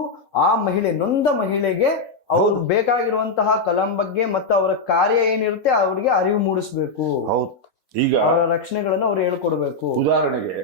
ಆ ಮಹಿಳೆ, ನೊಂದ ಮಹಿಳೆಗೆ ಅವ್ರು ಬೇಕಾಗಿರುವಂತಹ ಕಲಂ ಬಗ್ಗೆ ಮತ್ತು ಅವರ ಕಾರ್ಯ ಏನಿರುತ್ತೆ ಅವರಿಗೆ ಅರಿವು ಮೂಡಿಸ್ಬೇಕು. ಹೌದು. ಈಗ ಅವರ ರಕ್ಷಣೆಗಳನ್ನು ಅವ್ರು ಹೇಳ್ಕೊಡ್ಬೇಕು. ಉದಾಹರಣೆಗೆ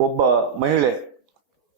ಒಬ್ಬ ಮಹಿಳೆ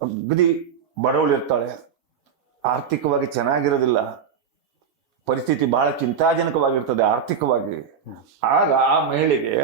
ಅಗದಿ ಬಡವಳಿರ್ತಾಳೆ, ಆರ್ಥಿಕವಾಗಿ ಚೆನ್ನಾಗಿರೋದಿಲ್ಲ, ಪರಿಸ್ಥಿತಿ ಬಹಳ ಚಿಂತಾಜನಕವಾಗಿರ್ತದೆ ಆರ್ಥಿಕವಾಗಿ. ಆಗ ಆ ಮಹಿಳೆಗೆ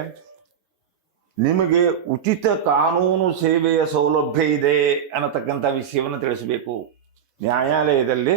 ನಿಮಗೆ ಉಚಿತ ಕಾನೂನು ಸೇವೆಯ ಸೌಲಭ್ಯ ಇದೆ ಅನ್ನತಕ್ಕಂಥ ವಿಷಯವನ್ನು ತಿಳಿಸಬೇಕು. ನ್ಯಾಯಾಲಯದಲ್ಲಿ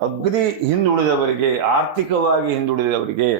ಅಗದಿ ಹಿಂದುಳಿದವರಿಗೆ, ಆರ್ಥಿಕವಾಗಿ ಹಿಂದುಳಿದವರಿಗೆ,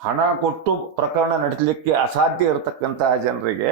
ಹಣ ಕೊಟ್ಟು ಪ್ರಕರಣ ನಡೆಸಲಿಕ್ಕೆ ಅಸಾಧ್ಯ ಇರತಕ್ಕಂತಹ ಜನರಿಗೆ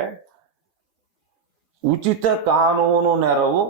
ಉಚಿತ ಕಾನೂನು ನೆರವು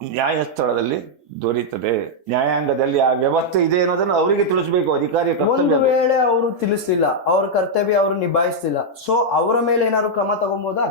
ನ್ಯಾಯಸ್ಥಳದಲ್ಲಿ ದೊರೆಯುತ್ತದೆ. ನ್ಯಾಯಾಂಗದಲ್ಲಿ ಆ ವ್ಯವಸ್ಥೆ ಇದೆ ಅನ್ನೋದನ್ನು ಅವರಿಗೆ ತಿಳಿಸಬೇಕು. ಅಧಿಕಾರಿಯ ಕರ್ತವ್ಯ. ಒಂದು ವೇಳೆ ಅವರು ತಿಳಿಸ್ಲಿಲ್ಲ, ಅವ್ರ ಕರ್ತವ್ಯ ಅವರು ನಿಭಾಯಿಸ್ತಿಲ್ಲ, ಸೊ ಅವರ ಮೇಲೆ ಏನಾದ್ರು ಕ್ರಮ ತಗೊಬೋದಾ?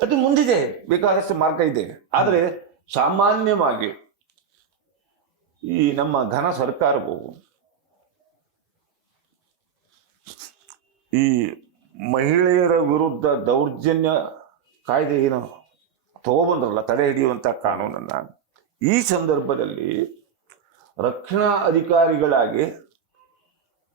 ಅದು ಮುಂದಿದೆ, ಬೇಕಾದಷ್ಟು ಮಾರ್ಗ ಇದೆ. ಆದರೆ ಸಾಮಾನ್ಯವಾಗಿ ಈ ನಮ್ಮ ಘನ ಸರ್ಕಾರವು ಈ ಮಹಿಳೆಯರ ವಿರುದ್ಧ ದೌರ್ಜನ್ಯ ಕಾಯ್ದೆ ಏನು ತಗೊಬಂದ್ರಲ್ಲ, ತಡೆ ಹಿಡಿಯುವಂತ ಕಾನೂನನ್ನ, ಈ ಸಂದರ್ಭದಲ್ಲಿ ರಕ್ಷಣಾ ಅಧಿಕಾರಿಗಳಾಗಿ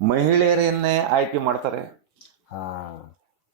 ಮಹಿಳೆಯರನ್ನೇ ಆಯ್ಕೆ ಮಾಡ್ತಾರೆ.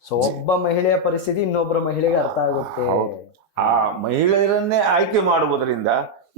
ಸೊ ಒಬ್ಬ ಮಹಿಳೆಯ ಪರಿಸ್ಥಿತಿ ಇನ್ನೊಬ್ಬರ ಮಹಿಳೆಗೆ ಅರ್ಥ ಆಗುತ್ತೆ. ಆ ಮಹಿಳೆಯರನ್ನೇ ಆಯ್ಕೆ ಮಾಡುವುದರಿಂದ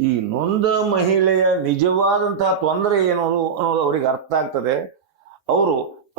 ಈ ನೊಂದ ಮಹಿಳೆಯ ನಿಜವಾದಂತಹ ತೊಂದರೆ ಏನು ಅನ್ನೋದು ಅವರಿಗೆ ಅರ್ಥ ಆಗ್ತದೆ.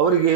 ಅವರಿಗೆ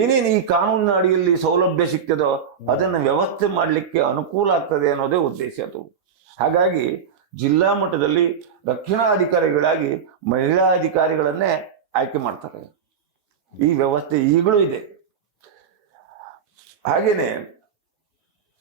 ಏನೇನು ಈ ಕಾನೂನಿನ ಅಡಿಯಲ್ಲಿ ಸೌಲಭ್ಯ ಸಿಗ್ತದೋ ಅದನ್ನು ವ್ಯವಸ್ಥೆ ಮಾಡಲಿಕ್ಕೆ ಅನುಕೂಲ ಆಗ್ತದೆ ಅನ್ನೋದೇ ಉದ್ದೇಶ ಅದು. ಹಾಗಾಗಿ ಜಿಲ್ಲಾ ಮಟ್ಟದಲ್ಲಿ ರಕ್ಷಣಾ ಅಧಿಕಾರಿಗಳಾಗಿ ಮಹಿಳಾ ಅಧಿಕಾರಿಗಳನ್ನೇ ಆಯ್ಕೆ ಮಾಡ್ತಾರೆ. ಈ ವ್ಯವಸ್ಥೆ ಈಗಲೂ ಇದೆ. ಹಾಗೇನೆ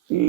ಈ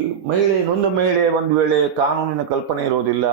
ನೊಂದ ಮಹಿಳೆ ಒಂದು ವೇಳೆ ಕಾನೂನಿನ ಕಲ್ಪನೆ ಇರೋದಿಲ್ಲ,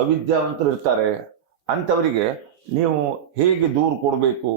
ಅವಿದ್ಯಾವಂತರು ಇರ್ತಾರೆ, ಅಂಥವರಿಗೆ ನೀವು ಹೇಗೆ ದೂರು ಕೊಡಬೇಕು,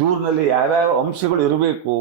ದೂರಿನಲ್ಲಿ ಯಾವ್ಯಾವ ಅಂಶಗಳು ಇರಬೇಕು,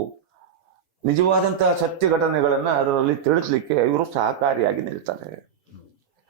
ನಿಜವಾದಂತಹ ಸತ್ಯ ಘಟನೆಗಳನ್ನ ಅದರಲ್ಲಿ ತಿಳಿಸ್ಲಿಕ್ಕೆ ಇವರು ಸಹಕಾರಿಯಾಗಿ ನಿಲ್ತಾರೆ.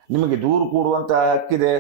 ನಿಮಗೆ ದೂರು ಕೊಡುವಂತಹ ಹಕ್ಕಿದೆ,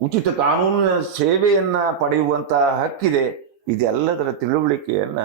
ಉಚಿತ ಕಾನೂನಿನ ಸೇವೆಯನ್ನ ಪಡೆಯುವಂತಹ ಹಕ್ಕಿದೆ. ಇದೆಲ್ಲದರ ತಿಳುವಳಿಕೆಯನ್ನ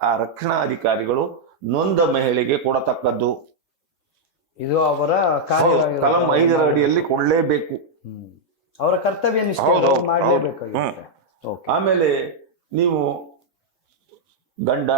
ಆ ರಕ್ಷಣಾ ಅಧಿಕಾರಿಗಳು ನೊಂದ ಮಹಿಳೆಗೆ ಕೊಡತಕ್ಕದ್ದು. ಇದು ಅವರ ಕಲಂ 5ರ ಅಡಿಯಲ್ಲಿ ಕೊಡಲೇಬೇಕು. ಅವರ ಕರ್ತವ್ಯ ಮಾಡಲೇಬೇಕಾಗುತ್ತೆ. ಆಮೇಲೆ ನೀವು ಗಂಡ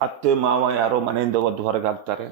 ಅತ್ತೆ ಮಾವ ಯಾರೋ ಮನೆಯಿಂದ ಒದ್ದು ಹೊರಗೆ ಹಾಕ್ತಾರೆ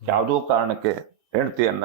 ಯಾವುದೋ ಕಾರಣಕ್ಕೆ ಹೆಂಡತಿಯನ್ನ,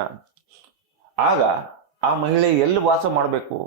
ಆಗ ಆ ಮಹಿಳೆ ಎಲ್ಲಿ ವಾಸ ಮಾಡಬೇಕು?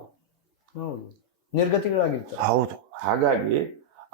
ನಿರ್ಗತಿಗಳಾಗಿರ್ತಾರೆ. ಹೌದು. ಹಾಗಾಗಿ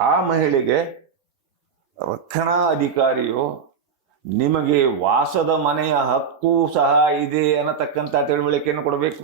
ಆ ಮಹಿಳೆಗೆ ರಕ್ಷಣಾ ಅಧಿಕಾರಿಯು ನಿಮಗೆ ವಾಸದ ಮನೆಯ ಹಕ್ಕು ಸಹ ಇದೆ ಅನ್ನತಕ್ಕಂಥ ತಿಳುವಳಿಕೆಯನ್ನು ಕೊಡಬೇಕು.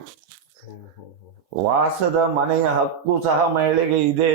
ವಾಸದ ಮನೆಯ ಹಕ್ಕು ಸಹ ಮಹಿಳೆಗೆ ಇದೆ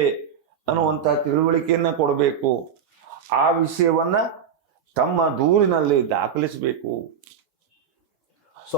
ಅನ್ನುವಂಥ ತಿಳುವಳಿಕೆಯನ್ನ ಕೊಡಬೇಕು. ಆ ವಿಷಯವನ್ನ ತಮ್ಮ ದೂರಿನಲ್ಲಿ ದಾಖಲಿಸಬೇಕು.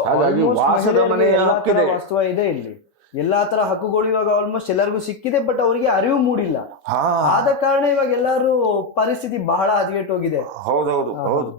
ಹಾಗಾಗಿ ವಾಸದ ಮನೆಯ ಹಕ್ಕಿದೆ, ವಾಸ್ತವ ಇದೆ ಇಲ್ಲಿ. ಎಲ್ಲಾ ತರ ಹಕ್ಕುಗಳು ಇವಾಗ ಆಲ್ಮೋಸ್ಟ್ ಎಲ್ಲರಿಗೂ ಸಿಕ್ಕಿದೆ, ಬಟ್ ಅವರಿಗೆ ಅರಿವು ಮೂಡಿಲ್ಲ. ಆದ ಕಾರಣ ಇವಾಗ ಎಲ್ಲರೂ ಪರಿಸ್ಥಿತಿ ಬಹಳ ಹದಗೆಟ್ಟೋಗಿದೆ. ಹೌದೌದು ಹೌದು.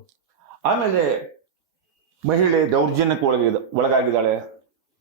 ಆಮೇಲೆ ಮಹಿಳೆ ದೌರ್ಜನ್ಯಕ್ಕೆ ಒಳಗಾಗಿದ್ದಾಳೆ,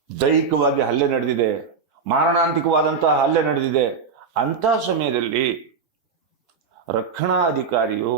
ದೈಹಿಕವಾಗಿ ಹಲ್ಲೆ ನಡೆದಿದೆ, ಮಾರಣಾಂತಿಕವಾದಂತಹ ಹಲ್ಲೆ ನಡೆದಿದೆ. ಅಂತ ಸಮಯದಲ್ಲಿ ರಕ್ಷಣಾ ಅಧಿಕಾರಿಯು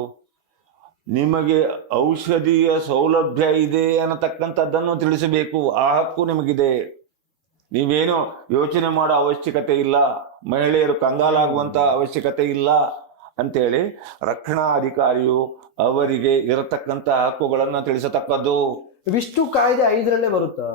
ನಿಮಗೆ ಔಷಧಿಯ ಸೌಲಭ್ಯ ಇದೆ ಅನ್ನತಕ್ಕಂಥದ್ದನ್ನು ತಿಳಿಸಬೇಕು. ಆ ಹಕ್ಕು ನಿಮಗಿದೆ, ನೀವೇನು ಯೋಚನೆ ಮಾಡೋ ಅವಶ್ಯಕತೆ ಇಲ್ಲ, ಮಹಿಳೆಯರು ಕಂಗಾಲಾಗುವಂತ ಅವಶ್ಯಕತೆ ಇಲ್ಲ ಅಂತೇಳಿ ರಕ್ಷಣಾ ಅಧಿಕಾರಿಯು ಅವರಿಗೆ ಇರತಕ್ಕಂತ ಹಕ್ಕುಗಳನ್ನ ತಿಳಿಸತಕ್ಕದ್ದು. ಇವಿಷ್ಟು ಕಾಯ್ದೆ 5ರಲ್ಲೇ ಬರುತ್ತಾ?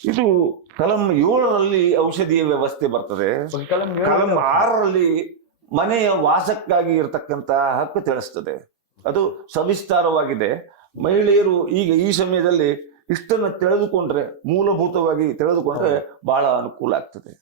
ಇದು ಕಲಂ 7ರಲ್ಲಿ ಔಷಧಿಯ ವ್ಯವಸ್ಥೆ ಬರ್ತದೆ. ಕಲಂ 6ರಲ್ಲಿ ಮನೆಯ ವಾಸಕ್ಕಾಗಿ ಇರತಕ್ಕಂತ ಹಕ್ಕು ತಿಳಿಸ್ತದೆ. ಅದು ಸವಿಸ್ತಾರವಾಗಿದೆ. ಮಹಿಳೆಯರು ಈಗ ಈ ಸಮಯದಲ್ಲಿ ಇಷ್ಟನ್ನು ತಿಳಿದುಕೊಂಡ್ರೆ, ಮೂಲಭೂತವಾಗಿ ತಿಳಿದುಕೊಂಡ್ರೆ ಬಹಳ ಅನುಕೂಲ ಆಗ್ತದೆ.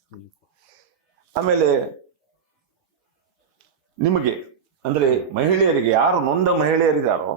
ಆಮೇಲೆ ನಿಮಗೆ ಅಂದ್ರೆ ಮಹಿಳೆಯರಿಗೆ, ಯಾರು ನೊಂದ ಮಹಿಳೆಯರಿದ್ದಾರೋ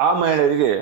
ಆ ಮಹಿಳೆಯರಿಗೆ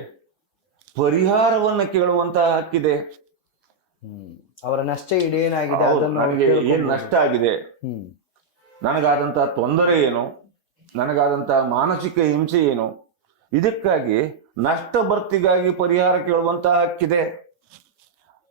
ಪರಿಹಾರವನ್ನ ಕೇಳುವಂತಹ ಹಕ್ಕಿದೆ. ಅವರ ನಷ್ಟ ಇಡೇನಾಗಿದೆ, ನನಗೆ ಏನ್ ನಷ್ಟ ಆಗಿದೆ, ನನಗಾದಂತಹ ತೊಂದರೆ ಏನು, ನನಗಾದಂತಹ ಮಾನಸಿಕ ಹಿಂಸೆ ಏನು, ಇದಕ್ಕಾಗಿ ನಷ್ಟ ಭರ್ತಿಗಾಗಿ ಪರಿಹಾರ ಕೇಳುವಂತಹ ಹಕ್ಕಿದೆ.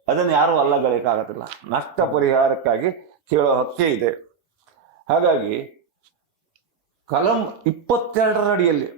ಅದನ್ನು ಯಾರು ಅಲ್ಲಗಳಿಕಾಗತ್ತಿಲ್ಲ. ನಷ್ಟ ಪರಿಹಾರಕ್ಕಾಗಿ ಕೇಳೋ ಹಕ್ಕೇ ಇದೆ. ಹಾಗಾಗಿ ಕಲಂ 22ರ ಅಡಿಯಲ್ಲಿ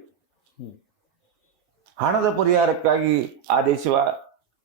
ಹಣದ ಪರಿಹಾರಕ್ಕಾಗಿ ಆದೇಶ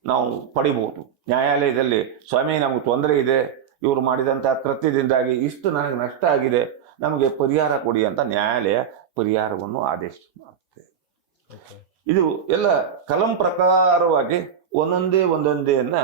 ನಾವು ಪಡಿಬಹುದು. ನ್ಯಾಯಾಲಯದಲ್ಲಿ ಸ್ವಾಮಿ ನಮಗೆ ತೊಂದರೆ ಇದೆ, ಇವರು ಮಾಡಿದಂತಹ ಕೃತ್ಯದಿಂದಾಗಿ ಇಷ್ಟು ನನಗೆ ನಷ್ಟ ಆಗಿದೆ, ನಮಗೆ ಪರಿಹಾರ ಕೊಡಿ ಅಂತ ನ್ಯಾಯಾಲಯ ಪರಿಹಾರವನ್ನು ಆದೇಶ ಮಾಡುತ್ತೆ. ಇದು ಎಲ್ಲ ಕಲಂ ಪ್ರಕಾರವಾಗಿ ಒಂದೊಂದೇನ್ನ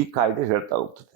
ಈ ಕಾಯ್ದೆ ಹೇಳ್ತಾ ಹೋಗ್ತದೆ.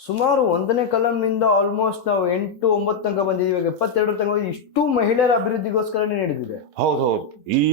ಸುಮಾರು 1ನೇ ಕಲಂನಿಂದ ಆಲ್ಮೋಸ್ಟ್ ನಾವು 8, 9 ತನಕ ಬಂದಿದ್ದೀವಿ. ಇವಾಗ 22 ತನಕ ಇಷ್ಟು ಮಹಿಳೆಯರ ಅಭಿವೃದ್ಧಿಗೋಸ್ಕರನೇ ನಡೆದಿದೆ. ಹೌದೌದು. ಈ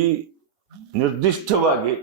ನಿರ್ದಿಷ್ಟವಾಗಿ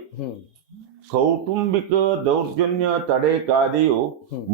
ಕೌಟುಂಬಿಕ ದೌರ್ಜನ್ಯ ತಡೆ ಕಾಯ್ದೆಯು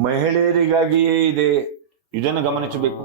ಮಹಿಳೆಯರಿಗಾಗಿಯೇ ಇದೆ. ಇದನ್ನು ಗಮನಿಸಬೇಕು.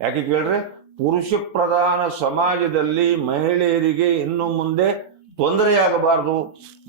ಯಾಕೆ ಕೇಳಿದ್ರೆ, ಪುರುಷ ಪ್ರಧಾನ ಸಮಾಜದಲ್ಲಿ ಮಹಿಳೆಯರಿಗೆ ಇನ್ನು ಮುಂದೆ ತೊಂದರೆಯಾಗಬಾರದು,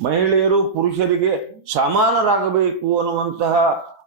ಮಹಿಳೆಯರು ಪುರುಷರಿಗೆ ಸಮಾನರಾಗಬೇಕು ಅನ್ನುವಂತಹ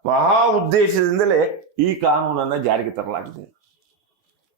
ಮಹಾ ಉದ್ದೇಶದಿಂದಲೇ ಈ ಕಾನೂನನ್ನು ಜಾರಿಗೆ ತರಲಾಗಿದೆ.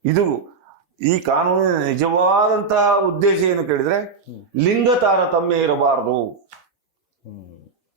ಇದು ಈ ಕಾನೂನಿನ ನಿಜವಾದಂತಹ ಉದ್ದೇಶ ಏನು ಕೇಳಿದ್ರೆ, ಲಿಂಗ ತಾರತಮ್ಯ ಇರಬಾರದು,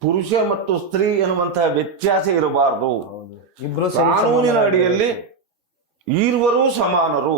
ಪುರುಷ ಮತ್ತು ಸ್ತ್ರೀ ಎನ್ನುವಂತಹ ವ್ಯತ್ಯಾಸ ಇರಬಾರದು. ಕಾನೂನಿನ ಅಡಿಯಲ್ಲಿ ಇರುವರು ಸಮಾನರು,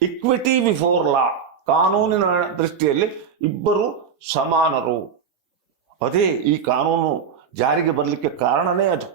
ಇಕ್ವಿಟಿ ಬಿಫೋರ್ ಲಾ. ಕಾನೂನಿನ ದೃಷ್ಟಿಯಲ್ಲಿ ಇಬ್ಬರು ಸಮಾನರು. ಅದೇ ಈ ಕಾನೂನು ಜಾರಿಗೆ ಬರಲಿಕ್ಕೆ ಕಾರಣನೇ ಅದು.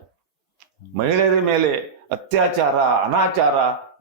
ಮಹಿಳೆಯರ ಮೇಲೆ ಅತ್ಯಾಚಾರ, ಅನಾಚಾರ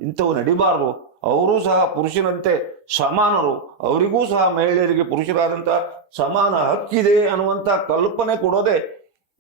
ಇಂಥವು ನಡಿಬಾರದು. ಅವರೂ ಸಹ ಪುರುಷನಂತೆ ಸಮಾನರು, ಅವರಿಗೂ ಸಹ ಮಹಿಳೆಯರಿಗೆ ಪುರುಷರಾದಂತಹ ಸಮಾನ ಹಕ್ಕಿದೆ ಅನ್ನುವಂಥ ಕಲ್ಪನೆ ಕೊಡೋದೇ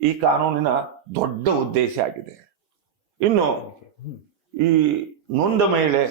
ಈ ಕಾನೂನಿನ ದೊಡ್ಡ ಉದ್ದೇಶ ಆಗಿದೆ. ಇನ್ನು ಈ ನೊಂದ ಮಹಿಳೆ,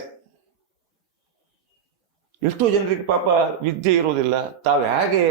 ಎಷ್ಟೋ ಜನರಿಗೆ ಪಾಪ ವಿದ್ಯೆ ಇರೋದಿಲ್ಲ, ತಾವು ಹೇಗೆ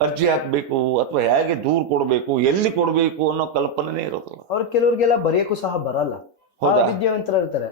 ಅರ್ಜಿ ಹಾಕಬೇಕು ಅಥವಾ ಹೇಗೆ ದೂರು ಕೊಡಬೇಕು, ಎಲ್ಲಿ ಕೊಡಬೇಕು ಅನ್ನೋ ಕಲ್ಪನೆ ಇರೋದಿಲ್ಲ. ಅವ್ರ ಕೆಲವ್ರಿಗೆಲ್ಲ ಬರೆಯಕ್ಕೂ ಸಹ ಬರಲ್ಲ, ವಿದ್ಯಾವಂತರ ಇರ್ತಾರೆ.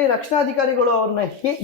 ಈ ರಕ್ಷಣಾಧಿಕಾರಿಗಳು ಅವ್ರನ್ನ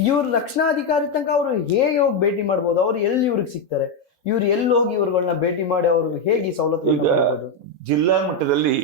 ಇವ್ರ ರಕ್ಷಣಾಧಿಕಾರಿ ತನಕ ಅವರು ಹೇಗೆ ಹೋಗಿ ಭೇಟಿ ಮಾಡ್ಬೋದು? ಅವ್ರು ಎಲ್ಲಿ ಇವ್ರಿಗೆ ಸಿಗ್ತಾರೆ? ಇವ್ರು ಎಲ್ಲಿ ಹೋಗಿ ಇವ್ರುಗಳನ್ನ ಭೇಟಿ ಮಾಡಿ ಅವ್ರಿಗೆ ಹೇಗೆ ಈ ಸವಲತ್ತು? ಜಿಲ್ಲಾ ಮಟ್ಟದಲ್ಲಿ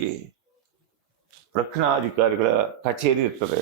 ರಕ್ಷಣಾಧಿಕಾರಿಗಳ ಕಚೇರಿ ಇರ್ತದೆ.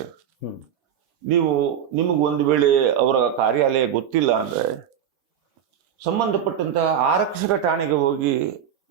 ನಿಮಗೆ ಒಂದು ವೇಳೆ ಅವರ ಕಾರ್ಯಾಲಯ ಗೊತ್ತಿಲ್ಲ ಅಂದ್ರೆ ಸಂಬಂಧಪಟ್ಟಂತಹ ಆರಕ್ಷಕ ಠಾಣೆಗೆ ಹೋಗಿ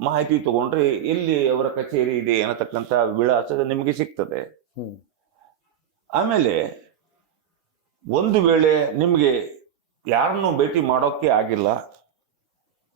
ಮಾಹಿತಿ ತಗೊಂಡ್ರೆ ಎಲ್ಲಿ ಅವರ ಕಚೇರಿ ಇದೆ ಅನ್ನತಕ್ಕಂಥ ವಿಳಾಸ ನಿಮಗೆ ಸಿಗ್ತದೆ. ಆಮೇಲೆ ಒಂದು ವೇಳೆ ನಿಮಗೆ ಯಾರನ್ನು ಭೇಟಿ ಮಾಡೋಕ್ಕೆ ಆಗಿಲ್ಲ,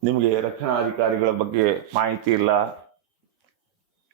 ನಿಮಗೆ ರಕ್ಷಣಾಧಿಕಾರಿಗಳ ಬಗ್ಗೆ ಮಾಹಿತಿ ಇಲ್ಲ,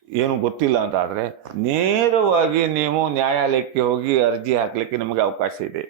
ಏನು ಗೊತ್ತಿಲ್ಲ ಅಂತ ಆದರೆ ನೇರವಾಗಿ ನೀವು ನ್ಯಾಯಾಲಯಕ್ಕೆ ಹೋಗಿ ಅರ್ಜಿ ಹಾಕಲಿಕ್ಕೆ ನಿಮಗೆ ಅವಕಾಶ ಇದೆ.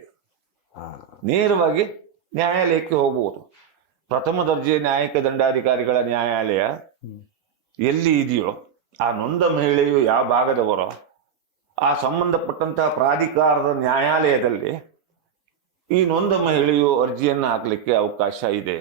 ನೇರವಾಗಿ ನ್ಯಾಯಾಲಯಕ್ಕೆ ಹೋಗ್ಬೋದು. ಪ್ರಥಮ ದರ್ಜೆ ನ್ಯಾಯಿಕ ದಂಡಾಧಿಕಾರಿಗಳ ನ್ಯಾಯಾಲಯ ಎಲ್ಲಿ ಇದೆಯೋ ಆ ನೊಂದ ಮಹಿಳೆಯು ಯಾವ ಭಾಗದವರೋ ಆ ಸಂಬಂಧಪಟ್ಟಂತಹ ಪ್ರಾಧಿಕಾರದ ನ್ಯಾಯಾಲಯದಲ್ಲಿ ಈ ನೊಂದ ಮಹಿಳೆಯು ಅರ್ಜಿಯನ್ನು ಹಾಕಲಿಕ್ಕೆ ಅವಕಾಶ ಇದೆ.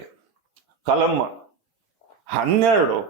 ಕಲಂ 12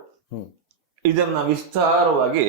ಇದನ್ನ ವಿಸ್ತಾರವಾಗಿ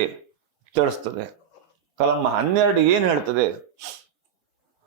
ತಿಳಿಸ್ತದೆ. ಕಲಂ 12 ಏನ್ ಹೇಳ್ತದೆ?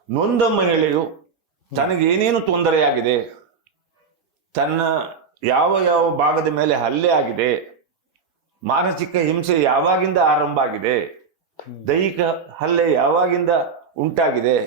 ನೊಂದ ಮಹಿಳೆಯು ತನಗೇನೇನು ತೊಂದರೆಯಾಗಿದೆ, ತನ್ನ ಯಾವ ಯಾವ ಭಾಗದ ಮೇಲೆ ಹಲ್ಲೆ ಆಗಿದೆ, ಮಾನಸಿಕ ಹಿಂಸೆ ಯಾವಾಗಿಂದ ಆರಂಭ ಆಗಿದೆ, ದೈಹಿಕ ಹಲ್ಲೆ ಯಾವಾಗಿಂದ ಉಂಟಾಗಿದೆ,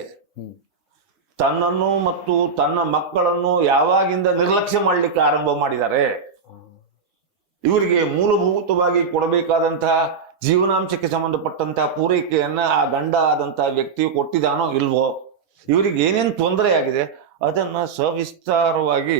ತನ್ನನ್ನು ಮತ್ತು ತನ್ನ ಮಕ್ಕಳನ್ನು ಯಾವಾಗಿಂದ ನಿರ್ಲಕ್ಷ್ಯ ಮಾಡಲಿಕ್ಕೆ ಆರಂಭ ಮಾಡಿದ್ದಾರೆ, ಇವರಿಗೆ ಮೂಲಭೂತವಾಗಿ ಕೊಡಬೇಕಾದಂತಹ ಜೀವನಾಂಶಕ್ಕೆ ಸಂಬಂಧಪಟ್ಟಂತಹ ಪೂರೈಕೆಯನ್ನ ಆ ಗಂಡ ಆದಂತಹ ವ್ಯಕ್ತಿಯು ಕೊಟ್ಟಿದ್ದಾನೋ ಇಲ್ವೋ, ಇವರಿಗೆ ಏನೇನು ತೊಂದರೆ ಆಗಿದೆ ಅದನ್ನ ಸವಿಸ್ತಾರವಾಗಿ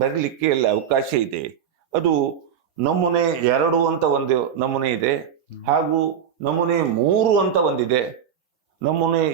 ಬರಲಿಕ್ಕೆ ಅಲ್ಲಿ ಅವಕಾಶ ಇದೆ. ಅದು ನಮೂನೆ 2 ಅಂತ ಒಂದು ನಮೂನೆ ಇದೆ, ಹಾಗೂ ನಮೂನೆ 3 ಅಂತ ಒಂದಿದೆ. ನಮೂನೆ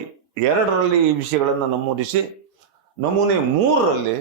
2ರಲ್ಲಿ ಈ ವಿಷಯಗಳನ್ನು ನಮೂದಿಸಿ, ನಮೂನೆ 3ರಲ್ಲಿ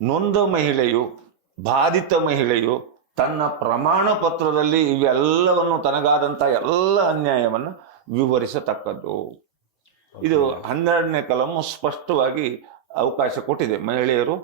ನೊಂದ ಮಹಿಳೆಯು, ಬಾಧಿತ ಮಹಿಳೆಯು ತನ್ನ ಪ್ರಮಾಣ ಪತ್ರದಲ್ಲಿ ಇವೆಲ್ಲವನ್ನು ತನಗಾದಂಥ ಎಲ್ಲ ಅನ್ಯಾಯವನ್ನು ವಿವರಿಸತಕ್ಕದ್ದು. ಇದು 12ನೇ ಕಲಮು ಸ್ಪಷ್ಟವಾಗಿ ಅವಕಾಶ ಕೊಟ್ಟಿದೆ. ಮಹಿಳೆಯರು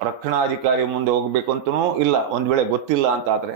ರಕ್ಷಣಾಧಿಕಾರಿ ಮುಂದೆ ಹೋಗ್ಬೇಕು ಅಂತನೂ ಇಲ್ಲ, ಒಂದ್ ವೇಳೆ ಗೊತ್ತಿಲ್ಲ ಅಂತ ಆದ್ರೆ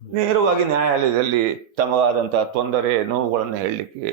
ನೇರವಾಗಿ ನ್ಯಾಯಾಲಯದಲ್ಲಿ ತಮಗಾದಂತಹ ತೊಂದರೆ ನೋವುಗಳನ್ನು ಹೇಳಲಿಕ್ಕೆ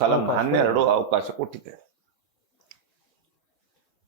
ಕಲಂ 12 ಅವಕಾಶ ಕೊಟ್ಟಿದೆ.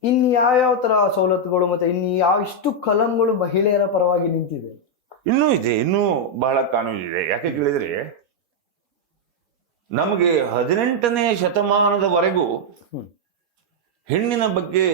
ಇನ್ನು ಯಾವ್ಯಾವ ತರ ಸವಲತ್ತುಗಳು ಮತ್ತೆ ಇನ್ನು ಇಷ್ಟು ಕಲಂಗಳು ಮಹಿಳೆಯರ ಪರವಾಗಿ ನಿಂತಿದೆ? ಇನ್ನೂ ಇದೆ, ಇನ್ನೂ ಬಹಳ ಕಾನೂನು ಇದೆ. ಯಾಕೆ ಕೇಳಿದ್ರೆ ನಮಗೆ 18ನೇ ಶತಮಾನದವರೆಗೂ ಹೆಣ್ಣಿನ ಬಗ್ಗೆ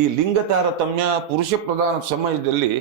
ಈ ಲಿಂಗ ತಾರತಮ್ಯ, ಪುರುಷ ಪ್ರಧಾನ ಸಮಾಜದಲ್ಲಿ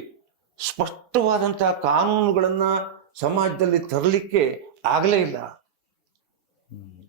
ಸ್ಪಷ್ಟವಾದಂತಹ ಕಾನೂನುಗಳನ್ನ ಸಮಾಜದಲ್ಲಿ ತರಲಿಕ್ಕೆ ಆಗಲೇ ಇಲ್ಲ.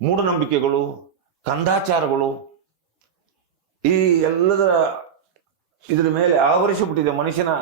ಮೂಢನಂಬಿಕೆಗಳು, ಕಂದಾಚಾರಗಳು ಈ ಎಲ್ಲದರ ಇದರ ಮೇಲೆ ಆವರಿಸಿಬಿಟ್ಟಿದೆ. ಮನುಷ್ಯನ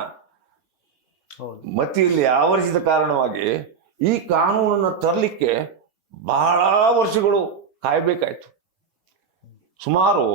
ಮತಿಯಲ್ಲಿ ಆವರಿಸಿದ ಕಾರಣವಾಗಿ ಈ ಕಾನೂನನ್ನು ತರಲಿಕ್ಕೆ ಬಹಳ ವರ್ಷಗಳು ಕಾಯಬೇಕಾಯ್ತು. ಸುಮಾರು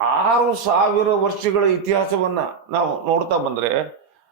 6000 ವರ್ಷಗಳ ಇತಿಹಾಸವನ್ನ ನಾವು ನೋಡ್ತಾ ಬಂದ್ರೆ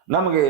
ನಮಗೆ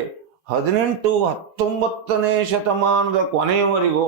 18, 19ನೇ ಶತಮಾನದ ಕೊನೆಯವರೆಗೂ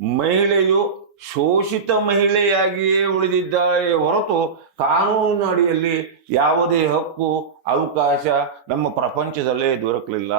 ಮಹಿಳೆಯು ಶೋಷಿತ ಮಹಿಳೆಯಾಗಿಯೇ ಉಳಿದಿದ್ದಾಳೆ ಹೊರತು ಕಾನೂನಿನ ಅಡಿಯಲ್ಲಿ ಯಾವುದೇ ಹಕ್ಕು, ಅವಕಾಶ ನಮ್ಮ ಪ್ರಪಂಚದಲ್ಲೇ ದೊರಕಲಿಲ್ಲ.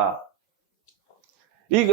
ಈಗ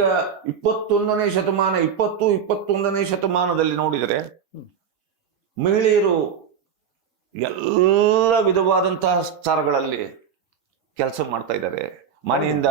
21ನೇ ಶತಮಾನ, 21ನೇ ಶತಮಾನದಲ್ಲಿ ನೋಡಿದರೆ ಮಹಿಳೆಯರು ಎಲ್ಲ ವಿಧವಾದಂತಹ ಸ್ತರಗಳಲ್ಲಿ ಕೆಲಸ ಮಾಡ್ತಾ ಇದ್ದಾರೆ. ಮನೆಯಿಂದ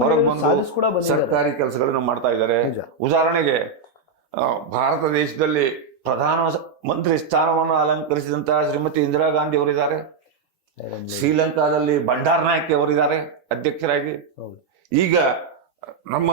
ಹೊರಗೆ ಬಂದು ಸರ್ಕಾರಿ ಕೆಲಸಗಳನ್ನು ಮಾಡ್ತಾ ಇದ್ದಾರೆ. ಉದಾಹರಣೆಗೆ ಭಾರತ ದೇಶದಲ್ಲಿ ಪ್ರಧಾನ ಮಂತ್ರಿ ಸ್ಥಾನವನ್ನು ಅಲಂಕರಿಸಿದಂತಹ ಶ್ರೀಮತಿ ಇಂದಿರಾ ಗಾಂಧಿ ಅವರಿದ್ದಾರೆ. ಶ್ರೀಲಂಕಾದಲ್ಲಿ ಭಂಡಾರ್ ನಾಯಕ್ ಅವರಿದ್ದಾರೆ ಅಧ್ಯಕ್ಷರಾಗಿ. ಈಗ ನಮ್ಮ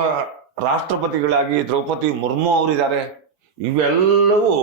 ರಾಷ್ಟ್ರಪತಿಗಳಾಗಿ ದ್ರೌಪದಿ ಮುರ್ಮು ಅವರಿದ್ದಾರೆ. ಇವೆಲ್ಲವೂ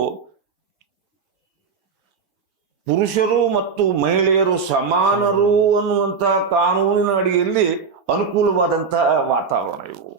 ಪುರುಷರು ಮತ್ತು ಮಹಿಳೆಯರು ಸಮಾನರು ಅನ್ನುವಂತಹ ಕಾನೂನಿನ ಅಡಿಯಲ್ಲಿ ಅನುಕೂಲವಾದಂತಹ ವಾತಾವರಣ ಇವು.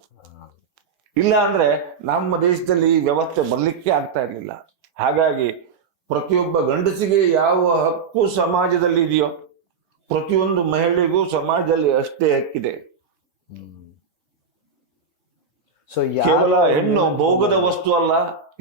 ಇಲ್ಲ ಅಂದ್ರೆ ನಮ್ಮ ದೇಶದಲ್ಲಿ ಈ ವ್ಯವಸ್ಥೆ ಬರ್ಲಿಕ್ಕೆ ಆಗ್ತಾ ಇರಲಿಲ್ಲ. ಹಾಗಾಗಿ ಪ್ರತಿಯೊಬ್ಬ ಗಂಡಸಿಗೆ ಯಾವ ಹಕ್ಕು ಸಮಾಜದಲ್ಲಿ ಇದೆಯೋ ಪ್ರತಿಯೊಂದು ಮಹಿಳೆಗೂ ಸಮಾಜದಲ್ಲಿ ಅಷ್ಟೇ ಹಕ್ಕಿದೆ. ಕೇವಲ ಹೆಣ್ಣು ಭೋಗದ ವಸ್ತು ಅಲ್ಲ,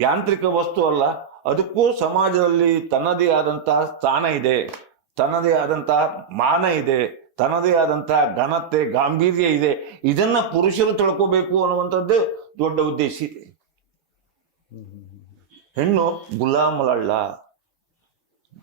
ಯಾಂತ್ರಿಕ ವಸ್ತು ಅಲ್ಲ. ಅದಕ್ಕೂ ಸಮಾಜದಲ್ಲಿ ತನ್ನದೇ ಆದಂತಹ ಸ್ಥಾನ ಇದೆ, ತನ್ನದೇ ಆದಂತಹ ಮಾನ ಇದೆ, ತನ್ನದೇ ಆದಂತಹ ಘನತೆ, ಗಾಂಭೀರ್ಯ ಇದೆ. ಇದನ್ನ ಪುರುಷರು ತಿಳ್ಕೋಬೇಕು ಅನ್ನುವಂಥದ್ದೇ ದೊಡ್ಡ ಉದ್ದೇಶ ಇದೆ. ಹೆಣ್ಣು ಗುಲಾಮಳಲ್ಲ,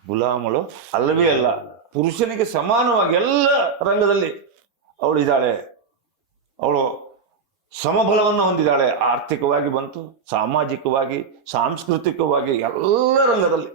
ಗುಲಾಮಳು ಅಲ್ಲವೇ ಅಲ್ಲ. ಪುರುಷನಿಗೆ ಸಮಾನವಾಗಿ ಎಲ್ಲ ರಂಗದಲ್ಲಿ ಅವಳು ಇದ್ದಾಳೆ. ಅವಳು ಸಮಬಲವನ್ನು ಹೊಂದಿದ್ದಾಳೆ. ಆರ್ಥಿಕವಾಗಿ ಬಂತು, ಸಾಮಾಜಿಕವಾಗಿ, ಸಾಂಸ್ಕೃತಿಕವಾಗಿ ಎಲ್ಲ ರಂಗದಲ್ಲಿ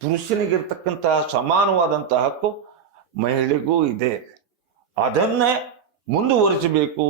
ಪುರುಷನಿಗಿರ್ತಕ್ಕಂತಹ ಸಮಾನವಾದಂತಹ ಹಕ್ಕು ಮಹಿಳೆಗೂ ಇದೆ. ಅದನ್ನೇ ಮುಂದುವರಿಸಬೇಕು,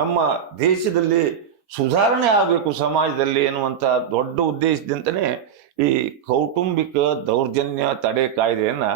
ನಮ್ಮ ದೇಶದಲ್ಲಿ ಸುಧಾರಣೆ ಆಗಬೇಕು ಸಮಾಜದಲ್ಲಿ ಎನ್ನುವಂತಹ ದೊಡ್ಡ ಉದ್ದೇಶದಿಂದನೇ ಈ ಕೌಟುಂಬಿಕ ದೌರ್ಜನ್ಯ ತಡೆ ಕಾಯ್ದೆಯನ್ನ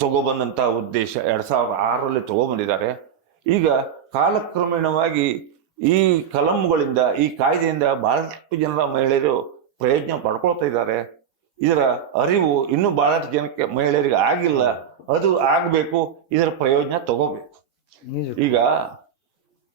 ತಗೊಬಂದಂತಹ ಉದ್ದೇಶ 2006ರಲ್ಲಿ ತಗೊಬಂದಿದ್ದಾರೆ. ಈಗ ಕಾಲಕ್ರಮೇಣವಾಗಿ ಈ ಕಲಂಗಳಿಂದ, ಈ ಕಾಯ್ದೆಯಿಂದ ಬಹಳಷ್ಟು ಜನರ ಮಹಿಳೆಯರು ಪ್ರಯೋಜನ ಪಡ್ಕೊಳ್ತಾ ಇದ್ದಾರೆ. ಇದರ ಅರಿವು ಇನ್ನೂ ಬಹಳಷ್ಟು ಜನಕ್ಕೆ ಮಹಿಳೆಯರಿಗೆ ಆಗಿಲ್ಲ. ಅದು ಆಗಬೇಕು, ಇದರ ಪ್ರಯೋಜನ ತಗೋಬೇಕು. ಈಗ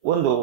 ಒಂದು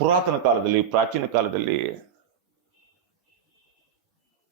ಪುರಾತನ ಕಾಲದಲ್ಲಿ, ಪ್ರಾಚೀನ ಕಾಲದಲ್ಲಿ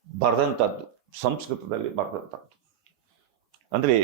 ಬರೆದಂಥದ್ದು, ಸಂಸ್ಕೃತದಲ್ಲಿ ಬರೆದಂಥದ್ದು, ಅಂದ್ರೆ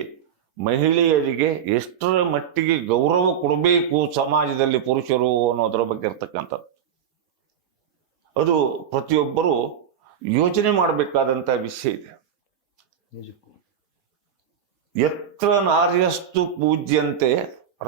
ಮಹಿಳೆಯರಿಗೆ ಎಷ್ಟರ ಮಟ್ಟಿಗೆ ಗೌರವ ಕೊಡಬೇಕು ಸಮಾಜದಲ್ಲಿ ಪುರುಷರು ಅನ್ನೋದರ ಬಗ್ಗೆ ಇರ್ತಕ್ಕಂಥದ್ದು. ಅದು ಪ್ರತಿಯೊಬ್ಬರು ಯೋಚನೆ ಮಾಡಬೇಕಾದಂಥ ವಿಷಯ ಇದೆ. ಯತ್ರ ನಾರ್ಯಸ್ತು ಪೂಜ್ಯಂತೆ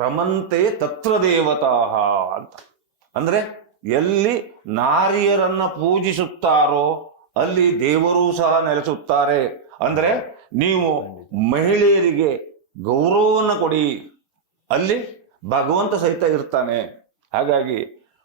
ರಮಂತೆ ತತ್ರ ದೇವತಾ ಅಂತ. ಅಂದ್ರೆ ಎಲ್ಲಿ ನಾರಿಯರನ್ನ ಪೂಜಿಸುತ್ತಾರೋ ಅಲ್ಲಿ ದೇವರು ಸಹ ನೆಲೆಸುತ್ತಾರೆ. ಅಂದ್ರೆ ನೀವು ಮಹಿಳೆಯರಿಗೆ ಗೌರವವನ್ನು ಕೊಡಿ, ಅಲ್ಲಿ ಭಗವಂತ ಸಹಿತ ಇರ್ತಾನೆ. ಹಾಗಾಗಿ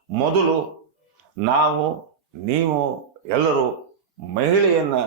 ಮೊದಲು ನಾವು, ನೀವು ಎಲ್ಲರೂ ಮಹಿಳೆಯನ್ನ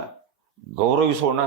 ಗೌರವಿಸೋಣ,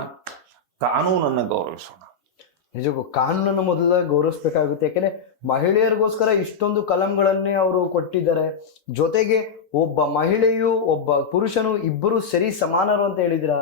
ಕಾನೂನನ್ನು ಗೌರವಿಸೋಣ. ನಿಜಕ್ಕೂ ಕಾನೂನನ್ನು ಮೊದಲ ಗೌರವಿಸ್ಬೇಕಾಗುತ್ತೆ. ಯಾಕೆಂದ್ರೆ ಮಹಿಳೆಯರಿಗೋಸ್ಕರ ಇಷ್ಟೊಂದು ಕಲಂಗಳನ್ನೇ ಅವರು ಕೊಟ್ಟಿದ್ದಾರೆ. ಜೊತೆಗೆ ಒಬ್ಬ ಮಹಿಳೆಯು ಒಬ್ಬ ಪುರುಷನು ಇಬ್ಬರು ಸರಿ ಸಮಾನರು ಅಂತ ಹೇಳಿದಿರ.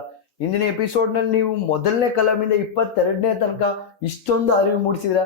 ಇಂದಿನ ಎಪಿಸೋಡ್ನಲ್ಲಿ ನೀವು ಮೊದಲನೇ ಕಲಮಿಂದ 22ನೇ ತನಕ ಇಷ್ಟೊಂದು ಅರಿವು ಮೂಡಿಸಿದ್ರ.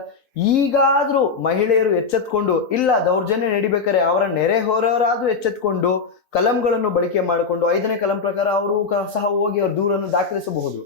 ಈಗಾದ್ರೂ ಮಹಿಳೆಯರು ಎಚ್ಚೆತ್ಕೊಂಡು, ಇಲ್ಲ ದೌರ್ಜನ್ಯ ನಡಿಬೇಕಾದ್ರೆ ಅವರ ನೆರೆಹೊರೆಯವರಾದ್ರೂ ಎಚ್ಚೆತ್ಕೊಂಡು ಕಲಂಗಳನ್ನು ಬಳಕೆ ಮಾಡಿಕೊಂಡು 5ನೇ ಕಲಂ ಪ್ರಕಾರ ಅವರು ಸಹ ಹೋಗಿ ಅವ್ರ ದೂರನ್ನು ದಾಖಲಿಸಬಹುದು.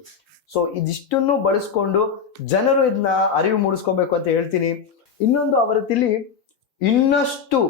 ಸೊ ಇದಿಷ್ಟನ್ನು ಬಳಸ್ಕೊಂಡು ಜನರು ಇದನ್ನ ಅರಿವು ಮೂಡಿಸ್ಕೊಬೇಕು ಅಂತ ಹೇಳ್ತೀನಿ. ಇನ್ನೊಂದು ಅವರತಿಲಿ ಇನ್ನಷ್ಟು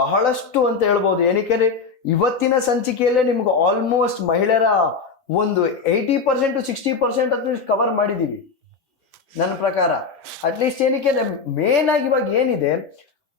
ಬಹಳಷ್ಟು ಅಂತ ಹೇಳ್ಬೋದು. ಏನಕ್ಕೆ ಇವತ್ತಿನ ಸಂಚಿಕೆಯಲ್ಲೇ ನಿಮ್ಗೆ ಆಲ್ಮೋಸ್ಟ್ ಮಹಿಳೆಯರ ಒಂದು 80% to 60% ಅಟ್ಲೀಸ್ಟ್ ಕವರ್ ಮಾಡಿದ್ದೀವಿ ನನ್ನ ಪ್ರಕಾರ. ಅಟ್ಲೀಸ್ಟ್ ಏನಕ್ಕೆ ಮೇನ್ ಆಗಿ ಇವಾಗ ಏನಿದೆ,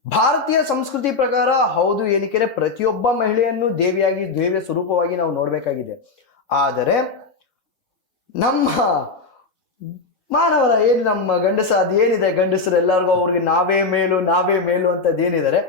ಭಾರತೀಯ ಸಂಸ್ಕೃತಿ ಪ್ರಕಾರ ಹೌದು, ಏನಕ್ಕೆ ಪ್ರತಿಯೊಬ್ಬ ಮಹಿಳೆಯನ್ನು ದೇವಿಯಾಗಿ, ದೇವಿಯ ಸ್ವರೂಪವಾಗಿ ನಾವು ನೋಡ್ಬೇಕಾಗಿದೆ. ಆದರೆ ನಮ್ಮ ಮಾನವರ ಏನು, ನಮ್ಮ ಗಂಡಸ ಅದು ಏನಿದೆ, ಗಂಡಸರು ಎಲ್ಲರಿಗೂ ಅವ್ರಿಗೆ ನಾವೇ ಮೇಲು ಅಂತದ್ದೇನಿದ್ದಾರೆ,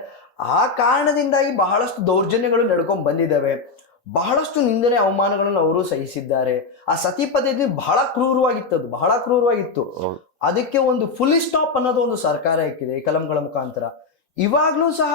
ಆ ಕಾರಣದಿಂದಾಗಿ ಬಹಳಷ್ಟು ದೌರ್ಜನ್ಯಗಳು ನಡ್ಕೊಂಡ್ ಬಂದಿದ್ದಾವೆ. ಬಹಳಷ್ಟು ನಿಂದನೆ ಅವಮಾನಗಳನ್ನು ಅವರು ಸಹಿಸಿದ್ದಾರೆ. ಆ ಸತಿ ಪದ್ಧತಿ ಬಹಳ ಕ್ರೂರವಾಗಿತ್ತು. ಅದಕ್ಕೆ ಒಂದು ಫುಲ್ ಸ್ಟಾಪ್ ಅನ್ನೋದು ಒಂದು ಸರ್ಕಾರ ಇಕ್ಕಿದೆ ಈ ಕಲಂಗಳ ಮುಖಾಂತರ. ಇವಾಗ್ಲೂ ಸಹ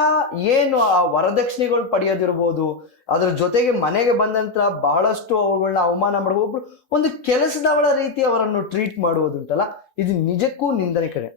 ಏನು ಆ ವರದಕ್ಷಿಣೆಗಳು ಪಡೆಯೋದಿರ್ಬೋದು, ಅದ್ರ ಜೊತೆಗೆ ಮನೆಗೆ ಬಂದಂತ ಬಹಳಷ್ಟು ಅವುಗಳನ್ನ ಅವಮಾನ ಮಾಡುವ ಒಂದು ಕೆಲಸದವಳ ರೀತಿ ಅವರನ್ನು ಟ್ರೀಟ್ ಮಾಡುವುದುಂಟಲ್ಲ, ಇದು ನಿಜಕ್ಕೂ ನಿಂದನೆ ಕಡೆ.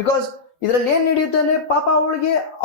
ಬಿಕಾಸ್ ಇದರಲ್ಲಿ ಏನ್ ನಡೆಯುತ್ತೆ ಅಂದ್ರೆ, ಪಾಪ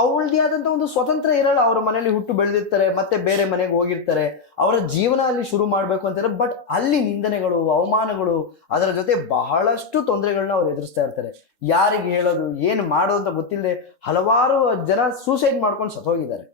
ಅವಳದೇ ಆದಂತ ಒಂದು ಸ್ವತಂತ್ರ ಇರಲ್ಲ. ಅವರ ಮನೆಯಲ್ಲಿ ಹುಟ್ಟು ಬೆಳೆದಿರ್ತಾರೆ, ಮತ್ತೆ ಬೇರೆ ಮನೆಗೆ ಹೋಗಿರ್ತಾರೆ, ಅವರ ಜೀವನ ಅಲ್ಲಿ ಶುರು ಮಾಡ್ಬೇಕು ಅಂತಾರೆ. ಬಟ್ ಅಲ್ಲಿ ನಿಂದನೆಗಳು, ಅವಮಾನಗಳು, ಅದರ ಜೊತೆ ಬಹಳಷ್ಟು ತೊಂದರೆಗಳನ್ನ ಅವ್ರು ಎದುರಿಸ್ತಾ ಇರ್ತಾರೆ. ಯಾರಿಗೆ ಹೇಳೋದು, ಏನು ಮಾಡೋದು ಅಂತ ಗೊತ್ತಿಲ್ಲದೆ ಹಲವಾರು ಜನ ಸೂಸೈಡ್ ಮಾಡ್ಕೊಂಡು ಸತ್ತೋಗಿದ್ದಾರೆ.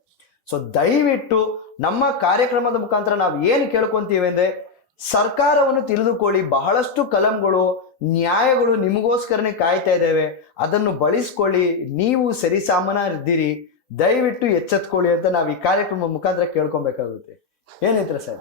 ಸೊ ದಯವಿಟ್ಟು ನಮ್ಮ ಕಾರ್ಯಕ್ರಮದ ಮುಖಾಂತರ ನಾವು ಏನು ಕೇಳ್ಕೊಂತೀವಿ ಅಂದ್ರೆ, ಸರ್ಕಾರವನ್ನು ತಿಳಿದುಕೊಳ್ಳಿ. ಬಹಳಷ್ಟು ಕಲಂಗಳು, ನ್ಯಾಯಗಳು ನಿಮಗೋಸ್ಕರನೇ ಕಾಯ್ತಾ ಇದ್ದೇವೆ. ಅದನ್ನು ಬಳಸ್ಕೊಳ್ಳಿ. ನೀವು ಸರಿಸಾಮಾನ್ಯರಿದ್ದೀರಿ, ದಯವಿಟ್ಟು ಎಚ್ಚೆತ್ಕೊಳ್ಳಿ ಅಂತ ನಾವು ಈ ಕಾರ್ಯಕ್ರಮ ಮುಖಾಂತರ ಕೇಳ್ಕೊಬೇಕಾಗುತ್ತೆ. ಏನೈತ್ರ ಸರ್?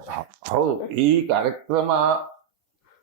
ಹೌದು, ಈ ಕಾರ್ಯಕ್ರಮ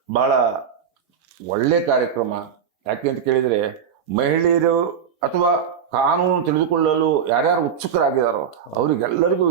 ಬಹಳ ಒಳ್ಳೆ ಕಾರ್ಯಕ್ರಮ. ಯಾಕೆ ಅಂತ ಕೇಳಿದ್ರೆ, ಮಹಿಳೆಯರು ಅಥವಾ ಕಾನೂನು ತಿಳಿದುಕೊಳ್ಳಲು ಯಾರ್ಯಾರು ಉತ್ಸುಕರಾಗಿದ್ದಾರೋ ಅವರಿಗೆಲ್ಲರಿಗೂ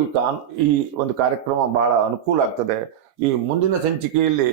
ಈ ಒಂದು ಕಾರ್ಯಕ್ರಮ ಬಹಳ ಅನುಕೂಲ ಆಗ್ತದೆ. ಈ ಮುಂದಿನ ಸಂಚಿಕೆಯಲ್ಲಿ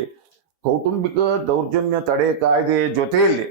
ಕೌಟುಂಬಿಕ ದೌರ್ಜನ್ಯ ತಡೆ ಕಾಯ್ದೆ ಜೊತೆಯಲ್ಲಿ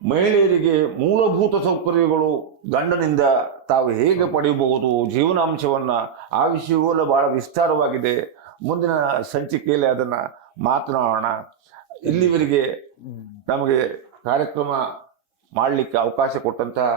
ಮಹಿಳೆಯರಿಗೆ ಮೂಲಭೂತ ಸೌಕರ್ಯಗಳು ಗಂಡನಿಂದ ತಾವು ಹೇಗೆ ಪಡೆಯಬಹುದು, ಜೀವನಾಂಶವನ್ನ, ಆ ವಿಷಯಗಳು ಬಹಳ ವಿಸ್ತಾರವಾಗಿದೆ. ಮುಂದಿನ ಸಂಚಿಕೆಯಲ್ಲಿ ಅದನ್ನ ಮಾತನಾಡೋಣ. ಇಲ್ಲಿವರೆಗೆ ನಮಗೆ ಕಾರ್ಯಕ್ರಮ ಮಾಡಲಿಕ್ಕೆ ಅವಕಾಶ ಕೊಟ್ಟಂತಹ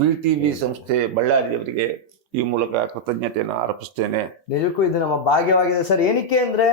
VTV ಸಂಸ್ಥೆ ಬಳ್ಳಾರಿಯವರಿಗೆ ಈ ಮೂಲಕ ಕೃತಜ್ಞತೆಯನ್ನು ಅರ್ಪಿಸ್ತೇನೆ. ನಿಜಕ್ಕೂ ಇದು ನಮ್ಮ ಭಾಗ್ಯವಾಗಿದೆ ಸರ್. ಏನಕ್ಕೆ ಅಂದ್ರೆ,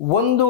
ಒಂದು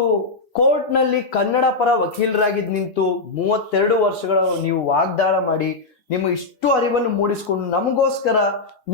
ಕೋರ್ಟ್ ನಲ್ಲಿ ಕನ್ನಡ ಪರ ವಕೀಲರಾಗಿದ್ದು ನಿಂತು 32 ವರ್ಷಗಳ ನೀವು ವಾಗ್ದಾನ ಮಾಡಿ ನಿಮ್ಮ ಇಷ್ಟು ಅರಿವನ್ನು ಮೂಡಿಸಿಕೊಂಡು ನಮಗೋಸ್ಕರ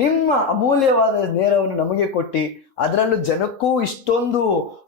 ನಿಮ್ಮ ಅಮೂಲ್ಯವಾದ ನೇರವನ್ನು ನಮಗೆ ಕೊಟ್ಟು, ಅದರಲ್ಲೂ ಜನಕ್ಕೂ ಇಷ್ಟೊಂದು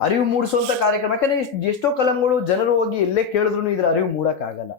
ಅರಿವು ಮೂಡಿಸುವಂತ ಕಾರ್ಯಕ್ರಮ. ಯಾಕಂದ್ರೆ ಎಷ್ಟೋ ಕಲಂಗಳು ಜನರು ಹೋಗಿ ಎಲ್ಲೇ ಕೇಳಿದ್ರು ಇದ್ರ ಅರಿವು ಮೂಡಕ್ಕಾಗಲ್ಲ.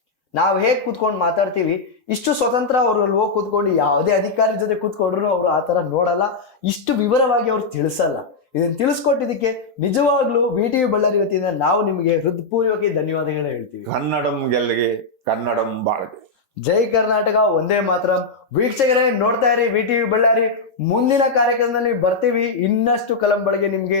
ನಾವು ಹೇಗೆ ಕೂತ್ಕೊಂಡು ಮಾತಾಡ್ತೀವಿ, ಇಷ್ಟು ಸ್ವತಂತ್ರ ಅವ್ರಲ್ಲಿ ಹೋಗಿ ಕೂತ್ಕೊಂಡು ಯಾವುದೇ ಅಧಿಕಾರಿ ಜೊತೆ ಕೂತ್ಕೊಂಡ್ರು ಅವರು ಆ ತರ ನೋಡಲ್ಲ, ಇಷ್ಟು ವಿವರವಾಗಿ ಅವ್ರು ತಿಳಿಸಲ್ಲ. ಇದನ್ನು ತಿಳಿಸ್ಕೊಟ್ಟಿದ್ದಕ್ಕೆ ನಿಜವಾಗ್ಲೂ VTV ಬಳ್ಳಾರಿ ವತಿಯಿಂದ ನಾವು ನಿಮಗೆ ಹೃತ್ಪೂರ್ವಕ ಧನ್ಯವಾದಗಳು ಹೇಳ್ತೀವಿ. ಕನ್ನಡಂ ಗೆಲ್ಲಿಗೆ, ಕನ್ನಡಂ ಬಾಳ್ಗೆ. ಜೈ ಕರ್ನಾಟಕ, ಒಂದೇ ಮಾತ್ರ. ವೀಕ್ಷಕರೇ, ನೋಡ್ತಾ ಇರಿ VTV ಬಳ್ಳಾರಿ. ಮುಂದಿನ ಕಾರ್ಯಕ್ರಮದಲ್ಲಿ ಬರ್ತೀವಿ, ಇನ್ನಷ್ಟು ಕಲಂ ಬಗ್ಗೆ ನಿಮ್ಗೆ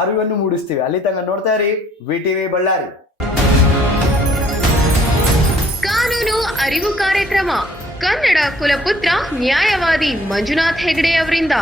ಅರಿವನ್ನು ಮೂಡಿಸ್ತೀವಿ. ಅಲ್ಲಿ ತನಕ ನೋಡ್ತಾ ಇರಿ VTV ಬಳ್ಳಾರಿ. ಕಾರ್ಯಕ್ರಮ ಕನ್ನಡ ಕುಲಪುತ್ರ ನ್ಯಾಯವಾದಿ ಮಂಜುನಾಥ್ ಹೆಗಡೆ ಅವರಿಂದ